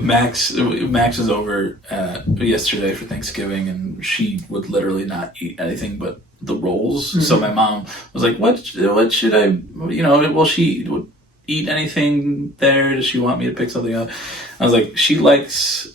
Max was over yesterday for Thanksgiving, and she would literally not eat anything but the rolls. Mm-hmm. So my mom was like, "What should I? Will she eat anything there? Does she want me to pick something up?" I was like, "She likes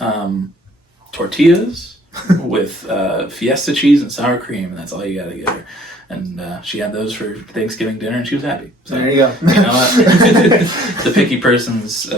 tortillas with Fiesta cheese and sour cream, and that's all you gotta get her." And she had those for Thanksgiving dinner, and she was happy. So, there you go. The picky person's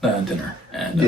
dinner. And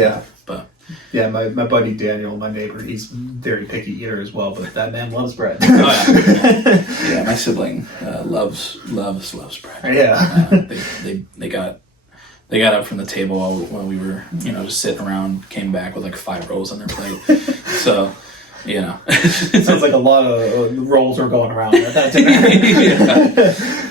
my buddy Daniel, my neighbor, he's very picky eater as well, but that man loves bread. Yeah, my sibling loves bread. Yeah. They got up from the table while we were just sitting around, came back with like 5 rolls on their plate. So it sounds like a lot of rolls were going around at that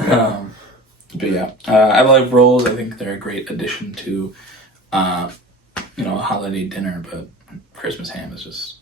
time. I love rolls. I think they're a great addition to a holiday dinner, but Christmas ham is just,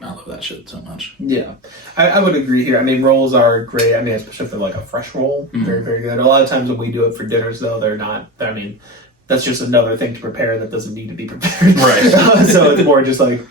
I love that shit so much. Yeah, I would agree here. I mean, rolls are great. I mean, especially if they're like a fresh roll, very, very good. A lot of times when we do it for dinners, though, they're not. I mean, that's just another thing to prepare that doesn't need to be prepared. Right. So it's more just like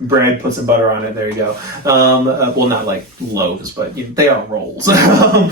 bread, put some butter on it. There you go. Well, not like loaves, but they are rolls. I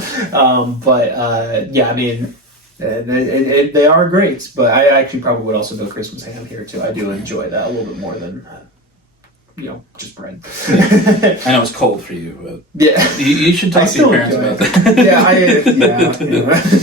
mean. They are great, but I actually probably would also go Christmas ham here too. I do enjoy that a little bit more than just bread. I know it's cold for you, but you should talk to your parents about that. You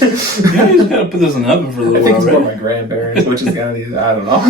just gotta put this in the oven for a little while. I think it's more my grandparents, which is kind of I don't know.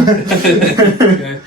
Okay.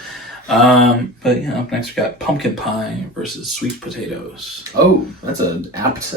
But up next we got pumpkin pie versus sweet potatoes. Oh, that's an apt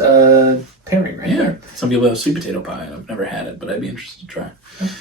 pairing right there. Some people have sweet potato pie, and I've never had it, but I'd be interested to try.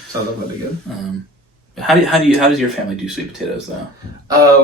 Sounds like that'd be good. How does your family do sweet potatoes though?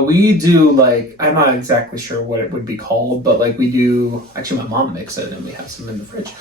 We do I'm not exactly sure what it would be called, but we do. Actually, my mom makes it, and we have some in the fridge.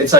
It's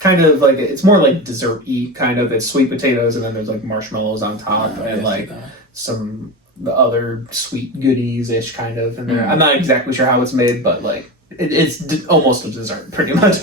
kind of it's more like dessert-y kind of. It's sweet potatoes and then there's marshmallows on top and some other sweet goodies-ish kind of in there. I'm not exactly sure how it's made, but it's almost a dessert pretty much.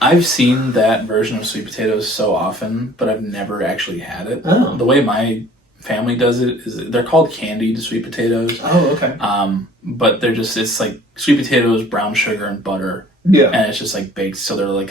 I've seen that version of sweet potatoes so often, but I've never actually had it. Oh. The way my family does it is they're called candied sweet potatoes. Oh, okay. But they're just, it's sweet potatoes, brown sugar, and butter. Yeah. And it's just baked, so they're they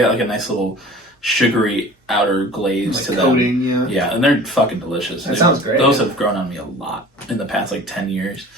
got a nice little sugary outer glaze to coating, them. Yeah, and they're fucking delicious. That sounds great. Those have grown on me a lot in the past 10 years.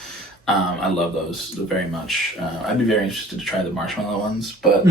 I love those very much. I'd be very interested to try the marshmallow ones, but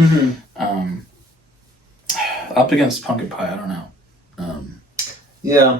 up against pumpkin pie, I don't know. Yeah.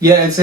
Yeah, it's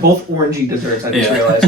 both orangey desserts. I just realized.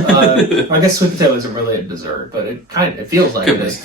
I guess sweet potato isn't really a dessert, but it feels like it is.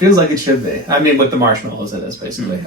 Feels like it should be. I mean, with the marshmallows, it is basically.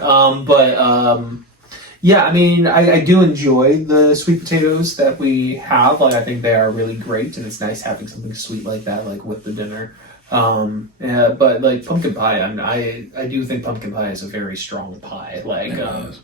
Yeah, I mean, I do enjoy the sweet potatoes that we have. Like, I think they are really great, and it's nice having something sweet like that, like with the dinner. Yeah, but like pumpkin pie, I do think pumpkin pie is a very strong pie. Like,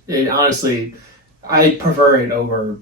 it honestly, I prefer it over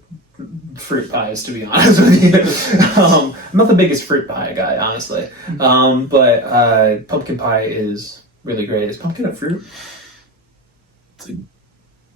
fruit pies, to be honest with you. I'm not the biggest fruit pie guy, honestly. But pumpkin pie is really great. Is pumpkin a fruit? It's a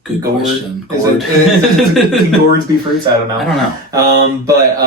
good question. Gourd. Can gourds be fruits? I don't know. I don't know. But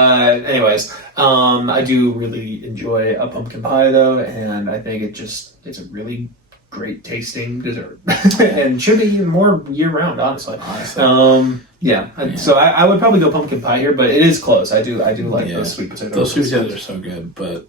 anyways, I do really enjoy a pumpkin pie though, and I think it's a really great tasting dessert, and should be even more year round, honestly. Yeah. So I would probably go pumpkin pie here, but it is close. I do like those sweet potatoes. Those sweet potatoes are so good, but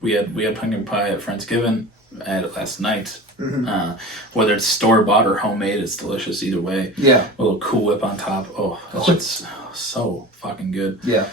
we had pumpkin pie at Friendsgiving. I had it last night. Mm-hmm. Whether it's store bought or homemade, it's delicious either way. Yeah, a little Cool Whip on top. Oh, it's so fucking good. Yeah.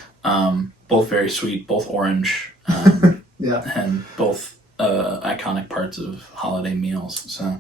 Both very sweet, both orange. Yeah, and both iconic parts of holiday meals. So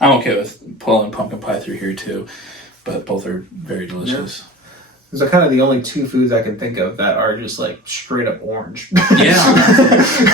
I'm okay with pulling pumpkin pie through here too, but both are very delicious. Yeah. Those are kind of the only two foods I can think of that are just like straight up orange. Yeah,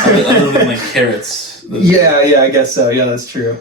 other than like carrots. Yeah, I guess so. Yeah, that's true.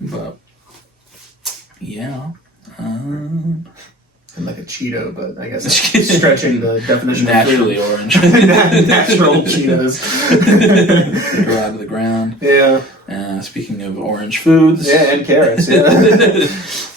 But yeah, and like a Cheeto, but I guess stretching the definition. Naturally of orange. Natural Cheetos. Grow out of the ground. Yeah. Speaking of orange foods. Yeah, and carrots. Yeah.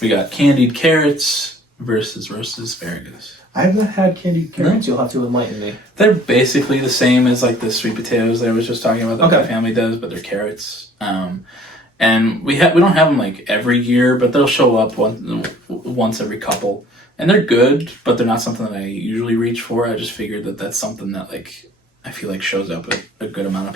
We got candied carrots versus roasted asparagus. I have not had candied carrots. No? You'll have to enlighten me. They're basically the same as like the sweet potatoes that I was just talking about that my family does, but they're carrots. And we don't have them like every year, but they'll show up once every couple. And they're good, but they're not something that I usually reach for. I just figured that that's something that like I feel like shows up at a good amount of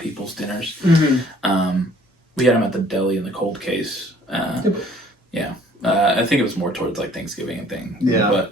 people's dinners. Mm-hmm. We had them at the deli in the cold case. Yeah. I think it was more towards like Thanksgiving and thing. Yeah. But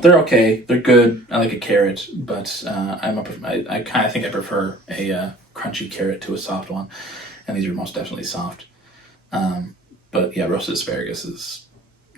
they're okay. They're good. I like a carrot, but I kind of think I prefer a crunchy carrot to a soft one, and these are most definitely soft. But yeah, roasted asparagus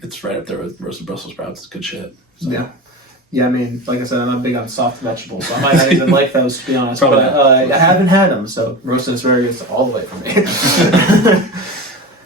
it's right up there with roasted Brussels sprouts. It's good shit. So. Yeah. I mean, like I said, I'm not big on soft vegetables, so I might not even like those, to be honest. Probably but I haven't had them, so roasted asparagus all the way for me.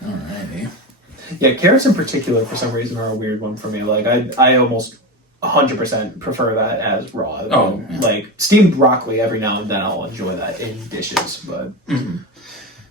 Alrighty. Yeah, carrots in particular, for some reason, are a weird one for me. Like, I almost 100% prefer that as raw. Yeah. Like, steamed broccoli, every now and then I'll enjoy that in dishes, but... Mm-hmm.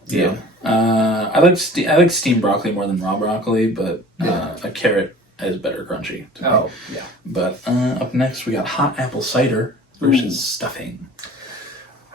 Yeah. I like steamed broccoli more than raw broccoli, but a carrot is better crunchy. Yeah. But up next, we got hot apple cider versus stuffing.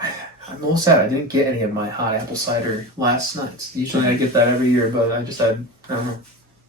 I'm a little sad. I didn't get any of my hot apple cider last night. Usually I get that every year, but I just had, I don't know,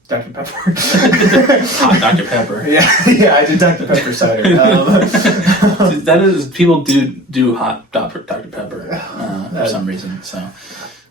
Dr. Pepper. Hot Dr. Pepper. Yeah, I did Dr. Pepper cider. That is, people do hot Dr. Pepper for some reason, so...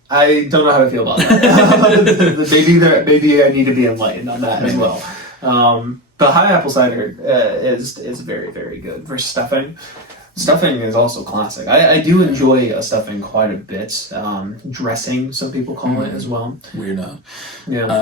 I don't know how to feel about that. Maybe I need to be enlightened on that as well. But hot apple cider is very, very good for stuffing. Stuffing is also classic. I do enjoy a stuffing quite a bit. Dressing, some people call it as well. Weirdo. Yeah.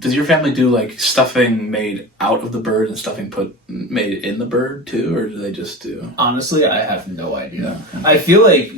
Does your family do like stuffing made out of the bird and stuffing made in the bird too, or do they just do? Honestly, I have no idea. I feel like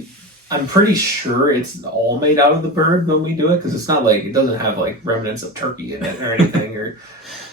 I'm pretty sure it's all made out of the bird when we do it, because it's not like, it doesn't have like remnants of turkey in it or anything, or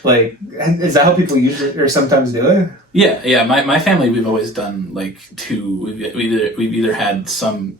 like, is that how people usually or sometimes do it? Yeah. My family, we've always done like we've either had some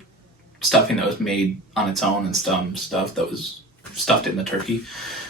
stuffing that was made on its own and some stuff that was stuffed in the turkey.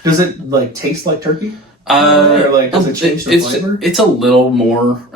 Does it like taste like turkey? Or like does it change the flavor? It's a little more.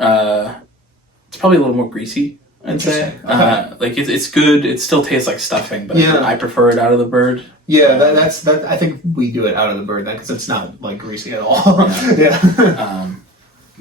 It's probably a little more greasy. I'd say. Okay. Like it's good. It still tastes like stuffing, but I prefer it out of the bird. Yeah, that's I think we do it out of the bird then, because it's not like greasy at all. Yeah.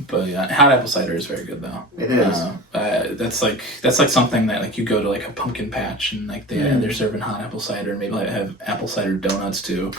But yeah, hot apple cider is very good though. It is. That's like something that like you go to like a pumpkin patch and like they're serving hot apple cider and maybe like have apple cider donuts too.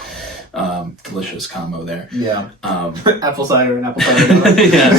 Delicious combo there. Yeah. Apple cider and apple cider donuts. Yeah.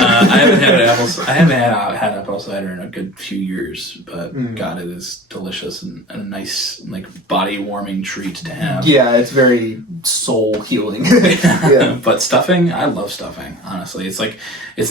I haven't had apple cider in a good few years, but God, it is delicious and a nice like body warming treat to have. Yeah, it's very soul healing. Yeah. But stuffing, I love stuffing. Honestly, it's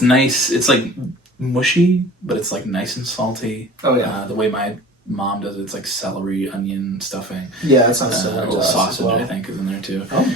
nice. It's like mushy, but it's like nice and salty. Oh yeah. The way my mom does it, it's like celery, onion stuffing. Yeah, that sounds similar. A little sausage, I think, is in there too. Oh.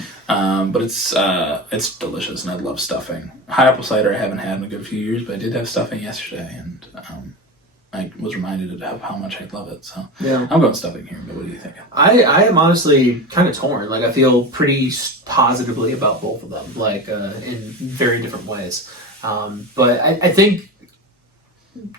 But it's delicious, and I love stuffing. Hot apple cider I haven't had in a good few years, but I did have stuffing yesterday, and I was reminded of how much I love it. So yeah, I'm going stuffing here. But what do you think? I am honestly kind of torn. Like I feel pretty positively about both of them, like in very different ways. But I think,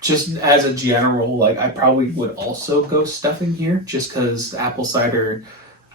just as a general, like I probably would also go stuffing here, just because apple cider,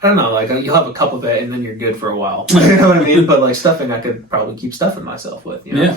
I don't know, like you'll have a cup of it and then you're good for a while. You know what I mean? But like stuffing, I could probably keep stuffing myself with. You know? Yeah.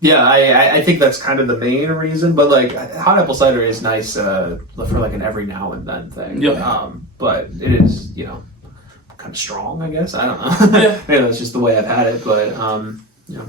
Yeah, I think that's kind of the main reason. But like hot apple cider is nice for like an every now and then thing. Yeah. But it is, kind of strong, I guess. I don't know. Yeah. Maybe that's just the way I've had it, but a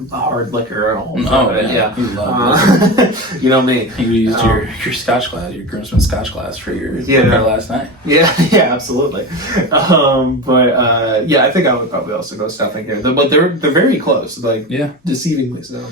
hard liquor. Oh yeah. You love it. You know me. You used your Scotch glass, your Grimsman Scotch glass for your dinner last night. Yeah, absolutely. But I think I would probably also go stuffing here. But they're very close, like deceivingly so.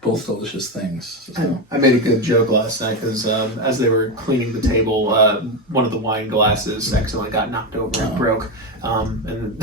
Both delicious things. So. I made a good joke last night because as they were cleaning the table, one of the wine glasses accidentally got knocked over and broke. And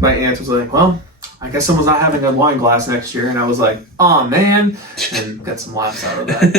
my aunt was like, "Well, I guess someone's not having a wine glass next year," and I was like, "Oh man," and got some laughs out of that.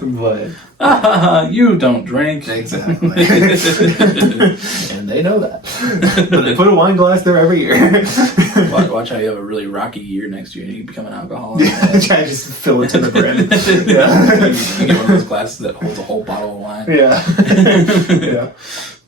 But you don't drink. Exactly, and they know that. But they put a wine glass there every year. Watch how you have a really rocky year next year and you become an alcoholic. I just fill it to the brim. Yeah. You get one of those glasses that holds a whole bottle of wine. Yeah.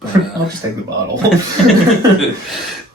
But I'll just take the bottle.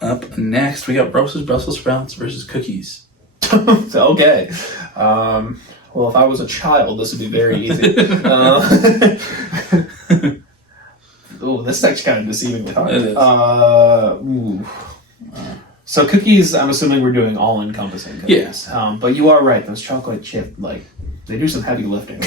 Up next, we got roasted Brussels sprouts versus cookies. Okay. Well, if I was a child, this would be very easy. Oh, this is actually kind of deceivingly hard. It is. So cookies, I'm assuming we're doing all-encompassing cookies. Yes. But you are right. Those chocolate chip, like, they do some heavy lifting.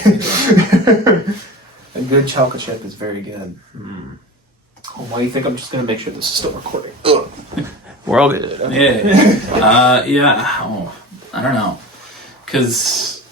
A good chocolate chip is very good. Oh, why do you think I'm just going to make sure this is still recording? Ugh. We're all good. Yeah. I don't know. Because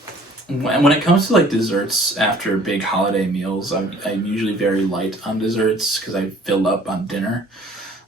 when it comes to like desserts after big holiday meals, I'm usually very light on desserts because I fill up on dinner.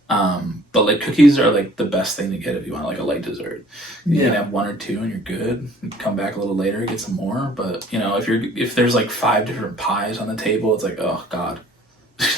But like cookies are like the best thing to get if you want like a light dessert. You can have one or two and you're good. You come back a little later, get some more. But if there's like 5 different pies on the table, it's like, oh God,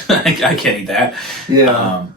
I can't eat that. Yeah.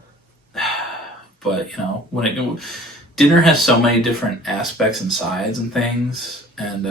But dinner has so many different aspects and sides and things. And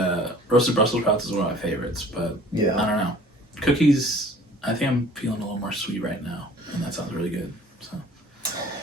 roasted Brussels sprouts is one of my favorites. But I don't know. Cookies, I think I'm feeling a little more sweet right now, and that sounds really good. So.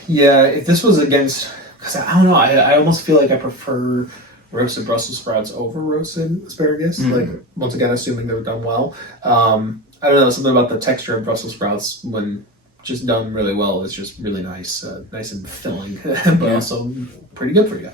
Yeah, if this was against, because I don't know, I almost feel like I prefer roasted Brussels sprouts over roasted asparagus. Like, once again, assuming they're done well. I don't know, something about the texture of Brussels sprouts when just done really well is just really nice, nice and filling, but also pretty good for you.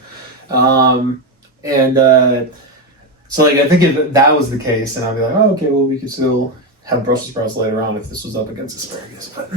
So like I think if that was the case, then I'd be like, oh, okay, well we could still have Brussels sprouts later on if this was up against asparagus. But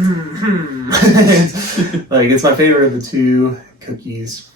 it's my favorite of the two cookies.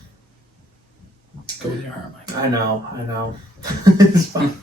Go with your heart, Mike. I know. It's fine.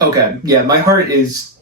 Okay, yeah, my heart is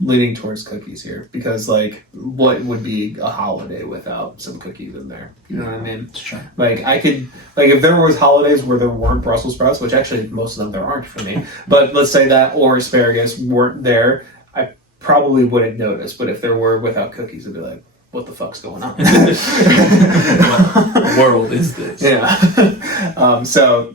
leaning towards cookies here because, like, what would be a holiday without some cookies in there? You know what I mean? Sure. Like, I could, like, if there was holidays where there weren't Brussels sprouts, which actually most of them there aren't for me, but let's say that or asparagus weren't there, I probably wouldn't notice. But if there were without cookies, I'd be like, what the fuck's going on? What world is this? Yeah. So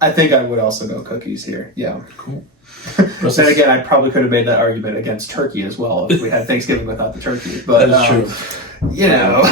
I think I would also go cookies here. Yeah. Cool. Then again, I probably could have made that argument against turkey as well if we had Thanksgiving without the turkey. But that is true. you know.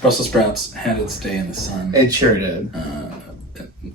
Brussels sprouts had its day in the sun. It sure did.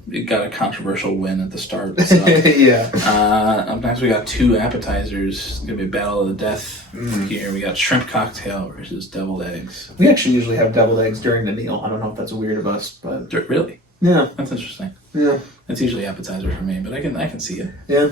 It got a controversial win at the start. So. Yeah. Up next, we got 2 appetizers. It's going to be a battle of the death here. We got shrimp cocktail versus deviled eggs. We actually usually have deviled eggs during the meal. I don't know if that's weird of us, but... Really? Yeah. That's interesting. Yeah. It's usually appetizer for me, but I can see it. Yeah.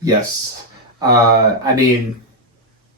Yes. I mean,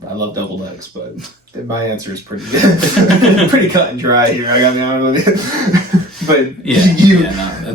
I love deviled eggs, but my answer is pretty pretty cut and dry here. I gotta be honest with you. But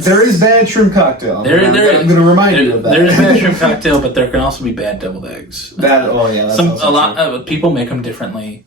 there is bad shrimp cocktail. I'm going to remind you of that. There is bad shrimp cocktail, but there can also be bad deviled eggs. A lot of people make them differently.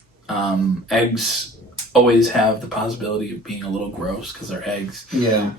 Eggs always have the possibility of being a little gross because they're eggs. Yeah.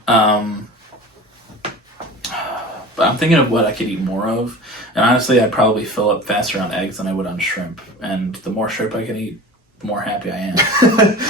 But I'm thinking of what I could eat more of, and honestly, I'd probably fill up faster on eggs than I would on shrimp. And the more shrimp I can eat, the more happy I am.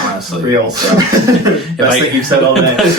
Honestly, real. So, best thing you've said all day. But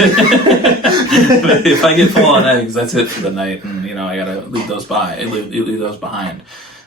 if I get full on eggs, that's it for the night, and I gotta leave those behind.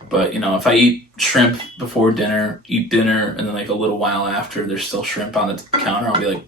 But if I eat shrimp before dinner, eat dinner, and then like a little while after, there's still shrimp on the counter, I'll be like.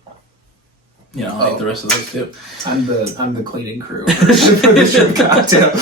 I'll eat the rest of those too. I'm the cleaning crew for the shrimp cocktail.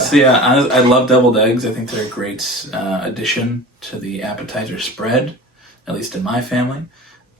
So I love deviled eggs. I think they're a great addition to the appetizer spread, at least in my family.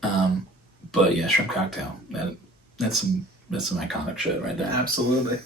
But yeah, shrimp cocktail. That's some iconic shit right there. Absolutely.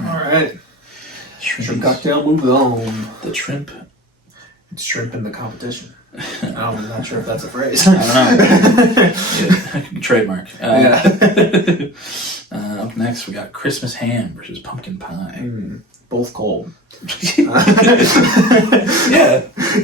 All right. Shrimp cocktail, move on. The shrimp. It's shrimp in the competition. I'm not sure if that's a phrase. I don't know. Trademark. Up next, we got Christmas ham versus pumpkin pie. Both cold.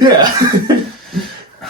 Yeah.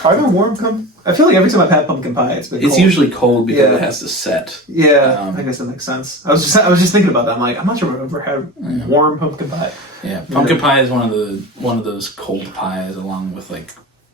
Are there warm I feel like every time I've had pumpkin pie, it's been cold. It's usually cold because it has to set. Yeah, I guess that makes sense. I was just thinking about that. I'm like, I'm not sure I've ever had warm pumpkin pie. Yeah, pumpkin pie is one of those cold pies, along with like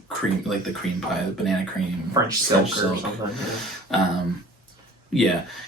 cream, like the cream pie, the banana cream, French silk or something.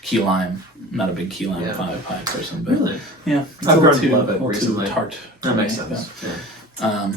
Key lime. I'm not a big key lime pie person, but really, I've grown to love it recently. Tart. That makes sense. Yeah.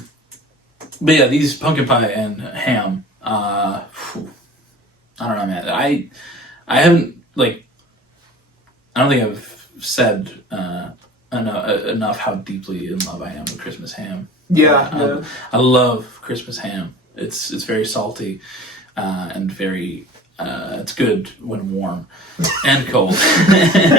But yeah, these pumpkin pie and ham. I don't know, man. I haven't I don't think I've said enough how deeply in love I am with Christmas ham. Yeah. I love Christmas ham. It's very salty and very. It's good when warm and cold,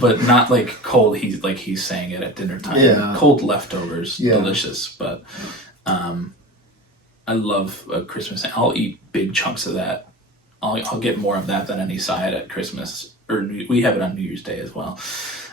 but not like cold. He's saying it at dinner time. Yeah. Cold leftovers, delicious. But I love a Christmas. I'll eat big chunks of that. I'll get more of that than any side at Christmas, or we have it on New Year's Day as well.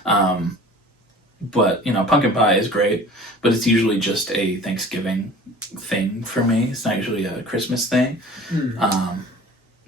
But pumpkin pie is great, but it's usually just a Thanksgiving thing for me. It's not usually a Christmas thing.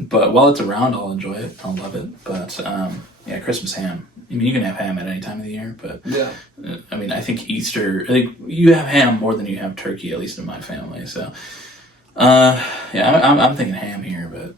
But while it's around, I'll enjoy it. I'll love it. But Christmas ham. I mean, you can have ham at any time of the year, but I mean, I think Easter, you have ham more than you have turkey, at least in my family. So, I'm thinking ham here, but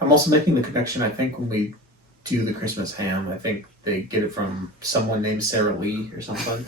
I'm also making the connection. I think when we do the Christmas ham, I think they get it from someone named Sarah Lee or something.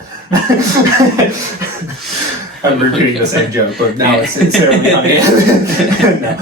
I'm repeating the same joke, but now it's Sarah Lee.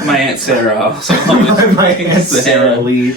My Aunt Sarah. My Aunt Sarah Lee.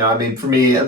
I mean, for me,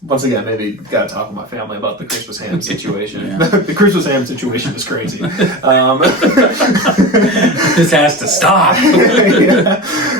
once again, maybe gotta talk with my family about the Christmas ham situation. The Christmas ham situation is crazy. This has to stop.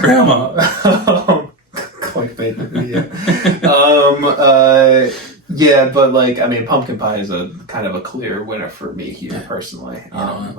Grandma. Clickbait video. I mean, pumpkin pie is a kind of a clear winner for me here personally. I'm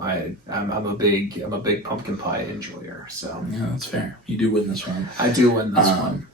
a big pumpkin pie enjoyer. So that's fair. You do win this one. I do win this one.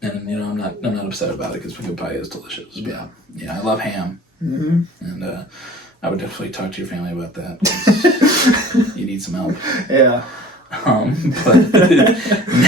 And I'm not upset about it because pumpkin pie is delicious. But, I love ham, and I would definitely talk to your family about that. You need some help. Yeah. But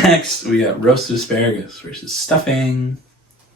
next we got roasted asparagus versus stuffing.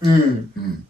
Me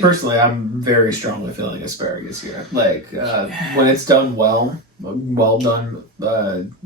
personally, I'm very strongly feeling asparagus here. When it's done well done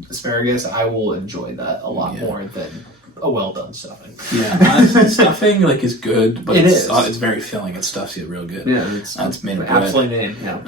asparagus, I will enjoy that a lot more than a well done stuffing. Yeah, honestly, stuffing like is good, but it's very filling. It stuffs you real good. Yeah, it's made of bread. Absolutely name. Yeah.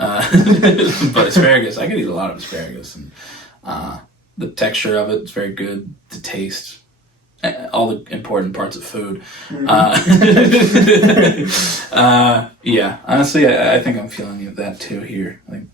But asparagus, I could eat a lot of asparagus, and the texture of it is very good. The taste, all the important parts of food. Yeah, honestly, I think I'm feeling that too here. I think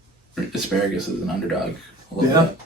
asparagus is an underdog a little bit.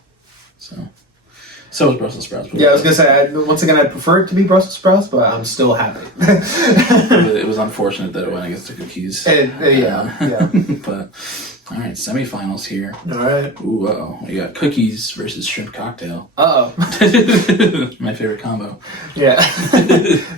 So is Brussels sprouts. Yeah, I was going to say, once again, I'd prefer it to be Brussels sprouts, but I'm still happy. It was unfortunate that it went against the cookies. Yeah. But, all right, semifinals here. All right. Ooh, uh-oh. We got cookies versus shrimp cocktail. Uh-oh. My favorite combo. Yeah.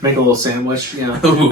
Make a little sandwich, Ooh.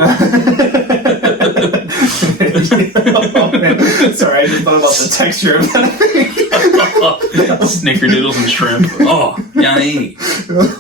Oh, man. Sorry, I just thought about the texture of that. Snickerdoodles and shrimp. Oh, yummy.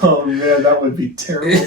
Oh man, that would be terrible.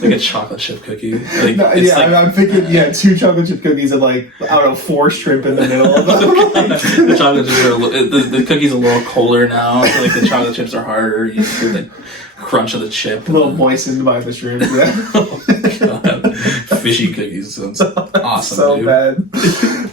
Like a chocolate chip cookie. I'm thinking, 2 chocolate chip cookies and I don't know, 4 shrimp in the middle of them. The chocolate chips are the cookie's a little colder now. So the chocolate chips are harder. You hear the crunch of the chip. A little moistened by the shrimp. Yeah. Oh my god, fishy cookies sounds awesome. So dude.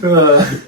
Bad.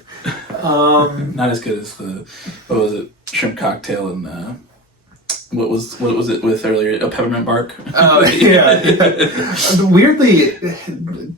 Not as good as what was it, shrimp cocktail and what was it with earlier, a peppermint bark. Oh yeah. Weirdly,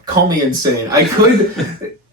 call me insane. I could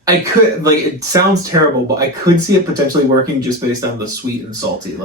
it sounds terrible, but I could see it potentially working just based on the sweet and salty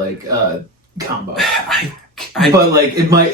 combo. But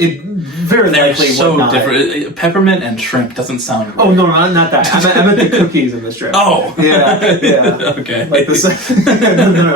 it very likely so would not. Different. Peppermint and shrimp doesn't sound right. Oh no, not that. I meant the cookies and the shrimp. Oh yeah. Okay. Like no,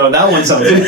that one sounds good.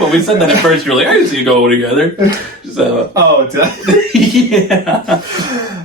When we said that at first, you were like, I just need to go together. So. Oh, did I? Yeah.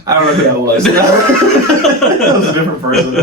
I don't know who that was. That was a different person.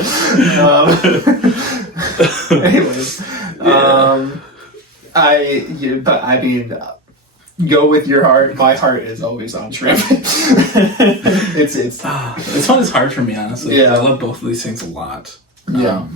Anyways, I mean, go with your heart. My heart is always on shrimp. This one is hard for me, honestly. Yeah. I love both of these things a lot. Yeah.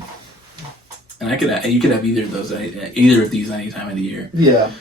And you could have either of these any time of the year. Yeah.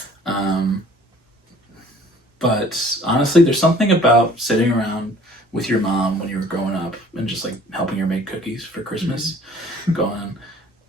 But honestly, there's something about sitting around with your mom when you were growing up and just helping her make cookies for Christmas. Mm-hmm.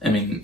I mean,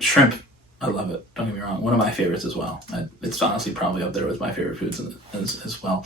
shrimp. I love it. Don't get me wrong. One of my favorites as well. It's honestly probably up there with my favorite foods as well.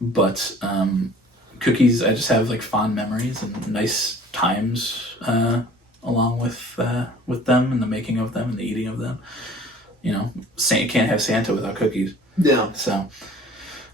But cookies, I just have fond memories and nice times along with them and the making of them and the eating of them. Can't have Santa without cookies. Yeah. So,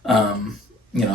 I'm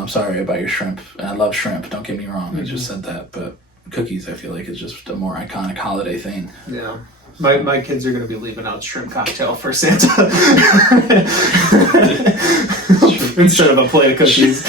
sorry about your shrimp. And I love shrimp. Don't get me wrong. Mm-hmm. I just said that, but cookies, I feel like is just a more iconic holiday thing. Yeah. My kids are going to be leaving out shrimp cocktail for Santa instead of a plate of cookies.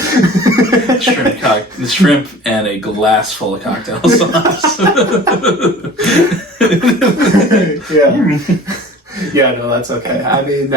Shrimp and a glass full of cocktail sauce. Yeah, no, that's okay. I mean,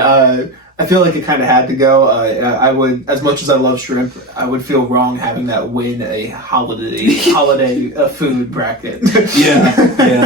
I feel like it kind of had to go. I would, as much as I love shrimp, I would feel wrong having that win a holiday food bracket. Yeah,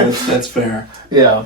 that's fair. Yeah,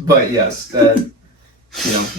but yes, it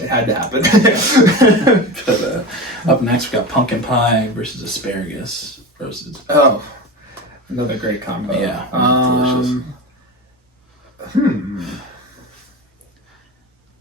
had to happen. But, up next, we got pumpkin pie versus asparagus roasted. Oh, another great combo. Yeah, delicious.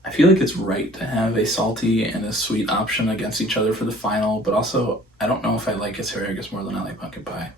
I feel like it's right to have a salty and a sweet option against each other for the final, but also I don't know if I like asparagus more than I like pumpkin pie.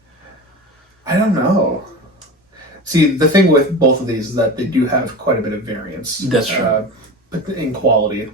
I don't know. See, the thing with both of these is that they do have quite a bit of variance. That's true. But in quality,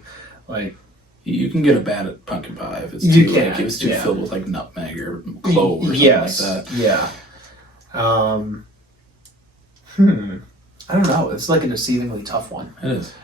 you can get a bad pumpkin pie if it's too filled with nutmeg or clove or something like that. Yeah. I don't know. It's an exceedingly tough one. It is.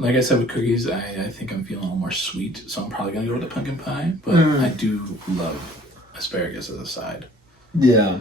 Like I said with cookies, I think I'm feeling a little more sweet, so I'm probably gonna go with the pumpkin pie. But I do love asparagus as a side. Yeah.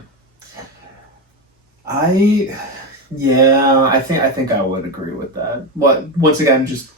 I think I would agree with that. But once again, just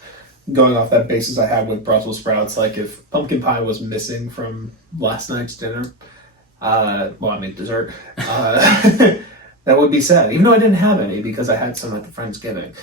going off that basis I had with Brussels sprouts, if pumpkin pie was missing from last night's dinner, dessert, that would be sad. Even though I didn't have any because I had some at the Friendsgiving.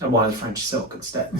I wanted French silk instead.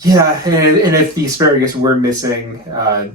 Yeah, and if the asparagus were missing, I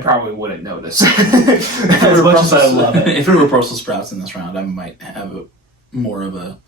probably wouldn't notice. As much as I love it. If it were Brussels sprouts in this round, I might have more of a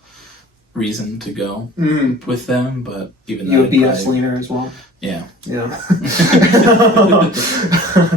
reason to go with them, but even you a BS leaner as well? Yeah.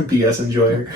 BS enjoyer.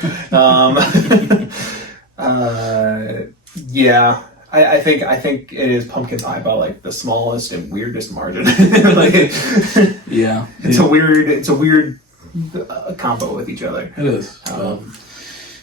Yeah. I think it is pumpkin pie by like the smallest and weirdest margin. Yeah, it's a weird combo with each other. It is.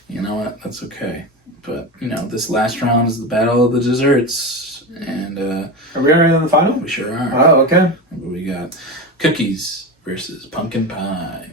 You know what? That's okay. But this last round is the battle of the desserts, and are we already in the final? We sure are. Oh, okay. What we got? Cookies versus pumpkin pie.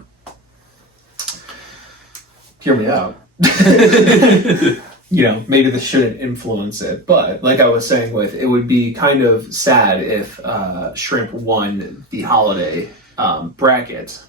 Hear me out. Maybe this shouldn't influence it, but like I was saying it would be kind of sad if shrimp won the holiday bracket.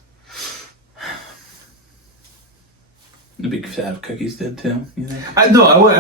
It'd be sad if cookies did too, you think? I'm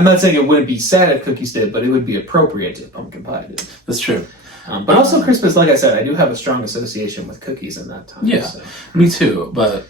not saying it wouldn't be sad if cookies did, but it would be appropriate if pumpkin pie did. That's true. But also Christmas, like I said, I do have a strong association with cookies in that time. Yeah, so. Me too, but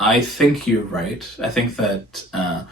I think you're right. I think that, I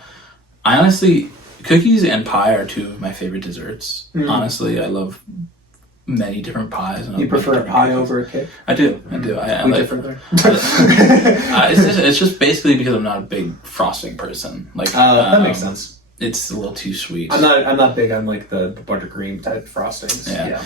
honestly... Cookies and pie are two of my favorite desserts. Honestly, I love many different pies. You prefer a pie over a cake? I do. I like different there. It's just basically because I'm not a big frosting person. That makes sense. It's a little too sweet. I'm not big on like the buttercream type frostings. Yeah.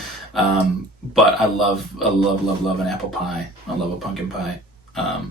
But I love an apple pie. I love a pumpkin pie.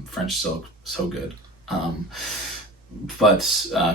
French silk, so good. But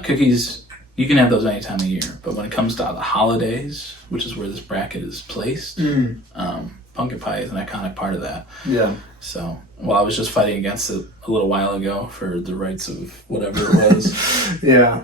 cookies. You can have those any time of year, but when it comes to the holidays, which is where this bracket is placed, pumpkin pie is an iconic part of that. Yeah. So, I was just fighting against it a little while ago for the rights of whatever it was. Yeah.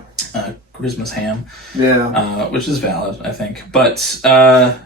Christmas ham. Yeah. Which is valid, I think. But, yeah,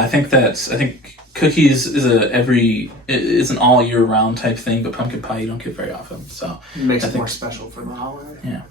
I think cookies is an all year round type thing, but pumpkin pie you don't get very often. So it makes it more special for the holiday. Yeah.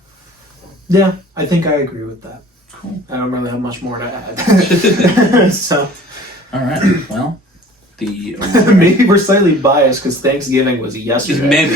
Yeah, I think I agree with that. Cool. I don't really have much more to add. So, all right. Well, maybe we're slightly biased because Thanksgiving was yesterday. Maybe.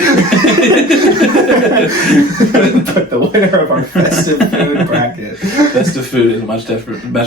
But the winner of our festive food bracket. Festive food is much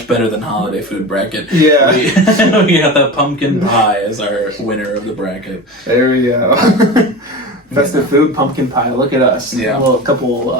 better than holiday food bracket. Yeah. We have that pumpkin pie as our winner of the bracket. There we go. Festive food, pumpkin pie. Look at us. Yeah. A couple.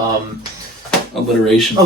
Alliteration. I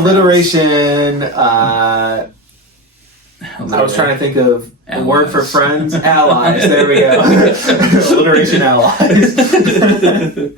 was trying to think of a word for friends. Allies. There we go. Alliteration allies. The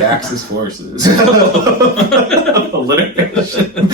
Axis forces. Alliteration.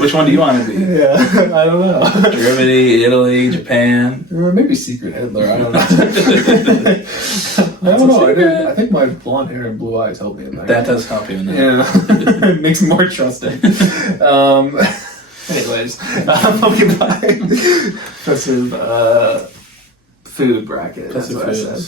Which one do you want to be? Yeah, I don't know. Germany, Italy, Japan. Or maybe Secret Hitler. I don't know. I don't know. I think my blonde hair and blue eyes help me in that. That does help you in that. Yeah. It makes me more trusting. Anyways, pumpkin pie. Festive food bracket. That's what I said.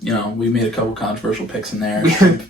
Yeah. We made a couple controversial picks in there.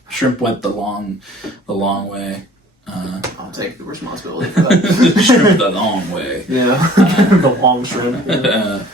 Shrimp went the long way. I'll take the responsibility for that. Shrimp the long way. Yeah. The long shrimp. Yeah.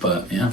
But yeah,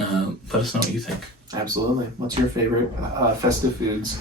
let us know what you think. Absolutely. What's your favorite festive foods?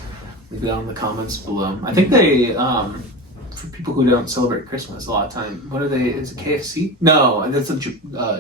Leave it down in the comments below. I think they, for people who don't celebrate Christmas a lot of time, what are they? Is it KFC? No, that's a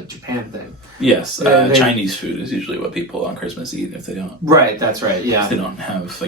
Japan thing. Yes, Chinese food is usually what people on Christmas eat if they don't. Right, that's right. Yeah, if they don't have if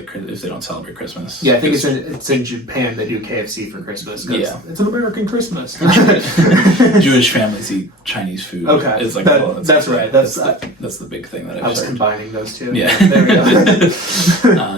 they don't celebrate Christmas. Yeah, I think it's in Japan they do KFC for Christmas. Yeah, it's an American Christmas. Jewish families eat Chinese food. Okay, it's like that's right. That's the big thing that I was combining those two. Yeah, there we go.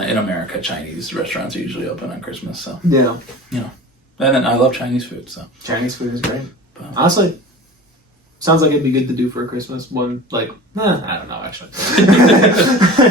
In America, Chinese restaurants are usually open on Christmas. So yeah, and I love Chinese food. So Chinese food is great. But honestly, sounds like it'd be good to do for a Christmas one. I don't know actually.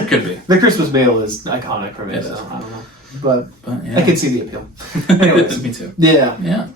Could be. The Christmas meal is iconic for me. So I don't know, but yeah. I can see the appeal. Anyways, me too. Yeah.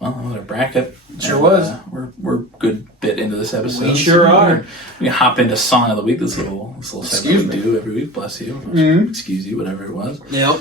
Well, another bracket. Sure was. We're a good bit into this episode. We sure are. We hop into Song of the Week. This little segment we do every week. Bless you. Mm-hmm. Excuse you. Whatever it was. Yep.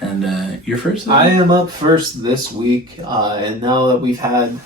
And your first? I am up first this week, and now that we've had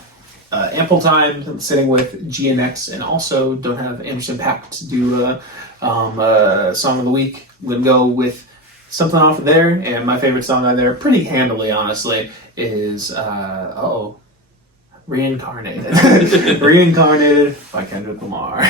ample time sitting with GNX and also don't have Anderson .Paak to do a song of the week, I'm going to go with something off of there, and my favorite song on there, pretty handily, honestly, is, Reincarnated. Reincarnated by Kendrick Lamar.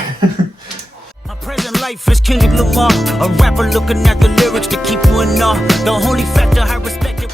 My present life is Kendrick Lamar, a rapper looking at the lyrics to keep you in awe. The only factor I respect it.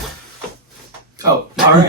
Oh, all right.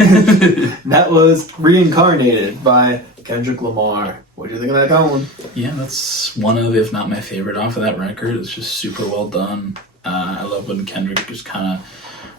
That was Reincarnated by Kendrick Lamar. What do you think of that, Colin? Yeah, that's one of, if not my favorite off of that record. It's just super well done. I love when Kendrick just kind of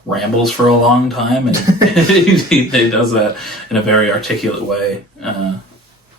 rambles for a long time, and he does that in a very articulate way.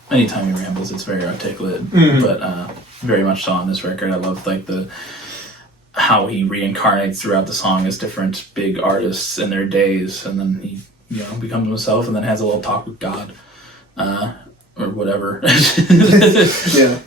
Anytime he rambles, it's very articulate, but very much so on this record. I love like how he reincarnates throughout the song as different big artists in their days, and then he becomes himself, and then has a little talk with God, or whatever,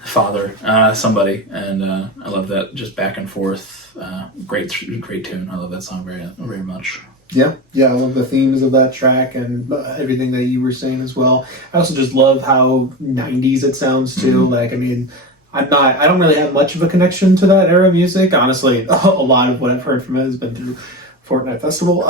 Father, somebody, and I love that just back and forth. Great tune. I love that song very, very much. Yeah, I love the themes of that track and everything that you were saying as well. I also just love how 90s it sounds too. Like, I mean, I don't really have much of a connection to that era of music. Honestly, a lot of what I've heard from it has been through Fortnite Festival.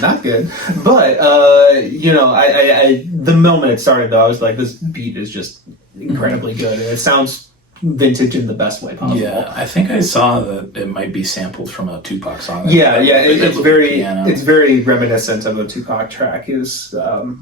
Not good. But, I the moment it started though, I was like, this beat is just incredibly good. And it sounds vintage in the best way possible. Yeah, I think I saw that it might be sampled from a Tupac song. It's very reminiscent of a Tupac track is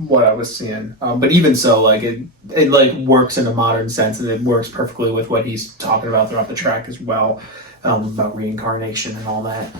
what I was seeing. But even so, like it like works in a modern sense, and it works perfectly with what he's talking about throughout the track as well, about reincarnation and all that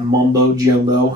mumbo jumbo.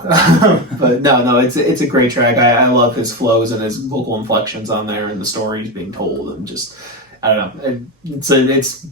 But no, it's a great track. I love his flows and his vocal inflections on there, and the stories being told, and just. I don't know. It's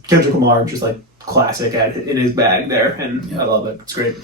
Kendrick Lamar, just like classic in his bag there, and I love it. It's great.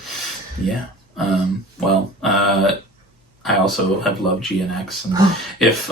Yeah. I also have loved GNX, and if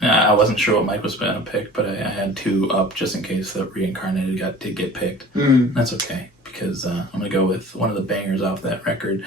I wasn't sure what Mike was going to pick, but I had two up just in case that Reincarnated did get picked. That's okay, because I'm going to go with one of the bangers off that record.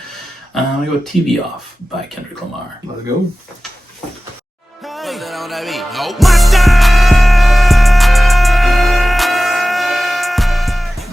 I'm going to go with TV Off by Kendrick Lamar. Let's go.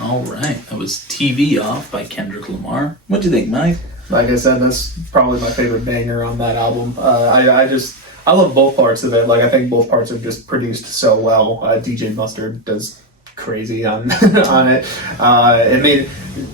All right, that was TV Off by Kendrick Lamar. What do you think, Mike? Like I said, that's probably my favorite banger on that album. I love both parts of it. Like, I think both parts are just produced so well. DJ Mustard does crazy on on it. I mean,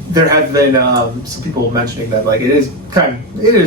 there have been some people mentioning that like it is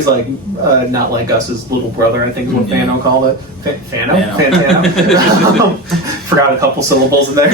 like Not Like Us's little brother, I think is what Fano called it. Fantano. Forgot a couple syllables in there.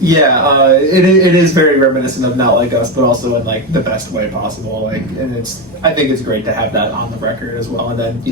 It is very reminiscent of Not Like Us, but also in like the best way possible. Like, and I think it's great to have that on the record as well. And then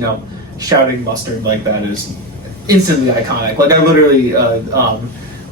shouting Mustard like that is instantly iconic. Like, I literally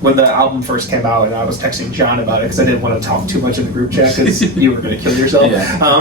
when the album first came out, and I was texting John about it because I didn't want to talk too much in the group chat because you were going to kill yourself. I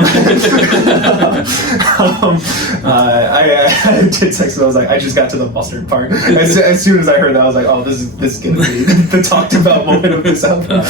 did text him. I was like, I just got to the mustard part. As soon as I heard that, I was like, oh, this is going to be the talked about moment of this album.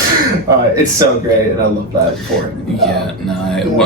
It's so great, and I love that for it.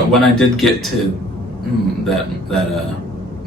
When I did get to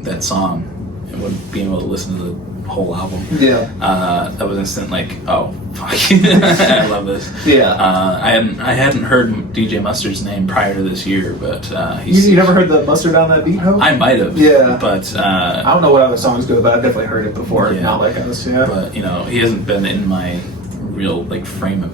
that song, and being able to listen to the whole album, that was instant like, oh fuck. I love this. I hadn't heard DJ Mustard's name prior to this year, but you never heard the Mustard on that beat, Ho? I might have, but I don't know what other songs go, but I've definitely heard it before. Not Like Us, but he hasn't been in my real like frame of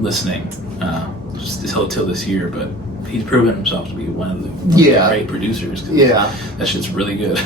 listening just till this year, but he's proven himself to be one of the great producers. That shit's really good.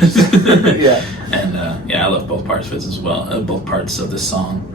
And I love both parts of it as well. Both parts of this song,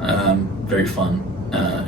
very fun.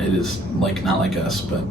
It is like Not Like Us, but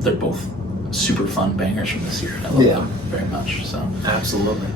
they're both super fun bangers from this year, and I love them very much. So absolutely,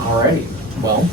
All right, well.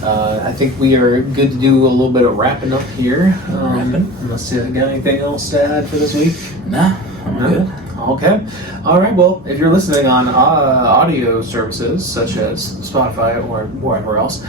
I think we are good to do a little bit of wrapping up here. Unless you got anything else to add for this week? Nah, I'm good. Okay. All right. Well, if you're listening on audio services such as Spotify or wherever else,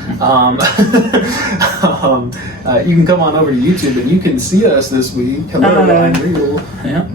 you can come on over to YouTube and you can see us this week. Hello, Unreal. Yeah.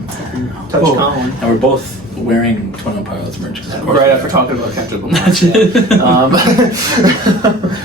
Touch Colin. And we're both wearing Twin Oak Pilots merch. Right after talking about Kendrick Lamar.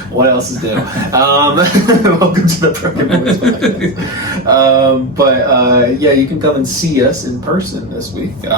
What else is new? Welcome to the BrokeN Boys podcast. Yeah, you can come and see us in person this week. We're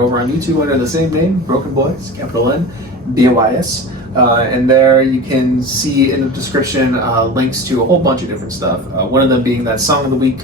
over on YouTube under the same name, BrokeN Boys, capital N, BOIS. And there you can see in the description links to a whole bunch of different stuff. One of them being that Song of the Week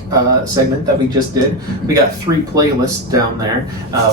segment that we just did. We got 3 playlists down there.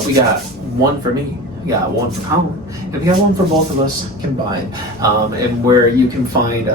We got one for me, we got one for Colin, and we got one for both of us combined. And where you can find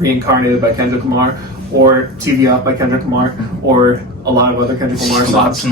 Reincarnated by Kendrick Lamar, or TV Off by Kendrick Lamar, or a lot of other Kendrick Lamar songs.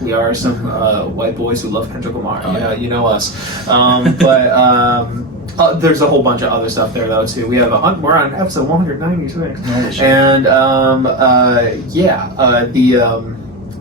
We are some white boys who love Kendrick Lamar. You know us. There's a whole bunch of other stuff there though too. We're on episode 196, and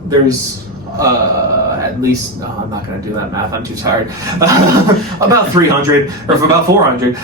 there's at least, no, I'm not going to do that math, I'm too tired, about 300 or about 400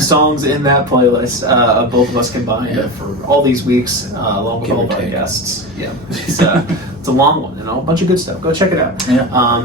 songs in that playlist of both of us combined for all these weeks, along with all of our guests. Yeah, it's a long one, a bunch of good stuff. Go check it out.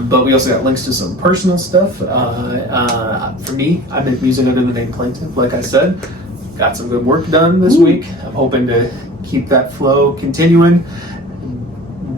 But we also got links to some personal stuff. For me, I make music under the name Plaintiff, like I said. Got some good work done this week. I'm hoping to keep that flow continuing.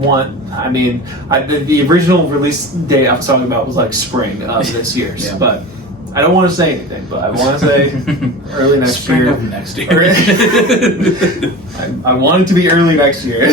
The original release date I was talking about was like spring of this year, but I don't want to say anything, but I want to say early next spring year. Of next year. I want it to be early next year.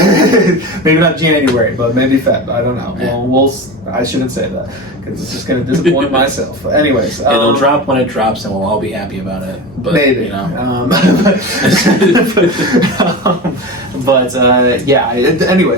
Maybe not January, but maybe Feb. I don't know. Well, I shouldn't say that because it's just going to disappoint myself. Anyways, it'll drop when it drops, and we'll all be happy about it. But, maybe. Anyways,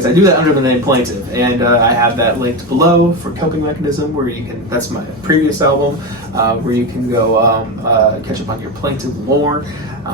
I do that under the name Plaintiff, and I have that linked below for Coping Mechanism, where you can. That's my previous album, where you can go catch up on your Plaintiff lore. I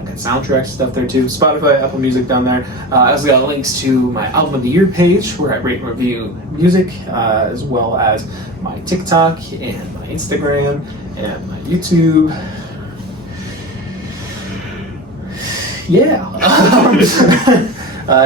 got soundtrack stuff there too. Spotify, Apple Music down there. I also got links to my Album of the Year page where I rate and review music, as well as my TikTok and my Instagram and my YouTube.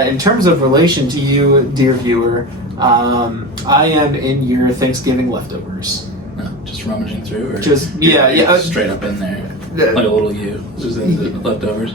In terms of relation to you, dear viewer, I am in your Thanksgiving leftovers. No, just rummaging through, or straight up in there, like a little you, just in the leftovers.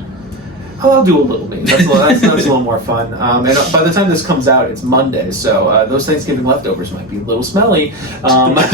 I'll do a little bit. That's a little more fun. And by the time this comes out, it's Monday, so those Thanksgiving leftovers might be a little smelly. But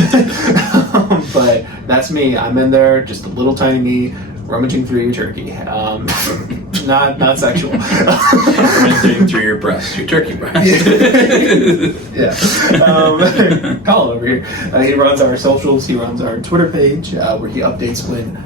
that's me. I'm in there, just a little tiny me, rummaging through your turkey. Not sexual. Rummaging through your breast, your turkey breast. Colin over here. He runs our socials. He runs our Twitter page, where he updates when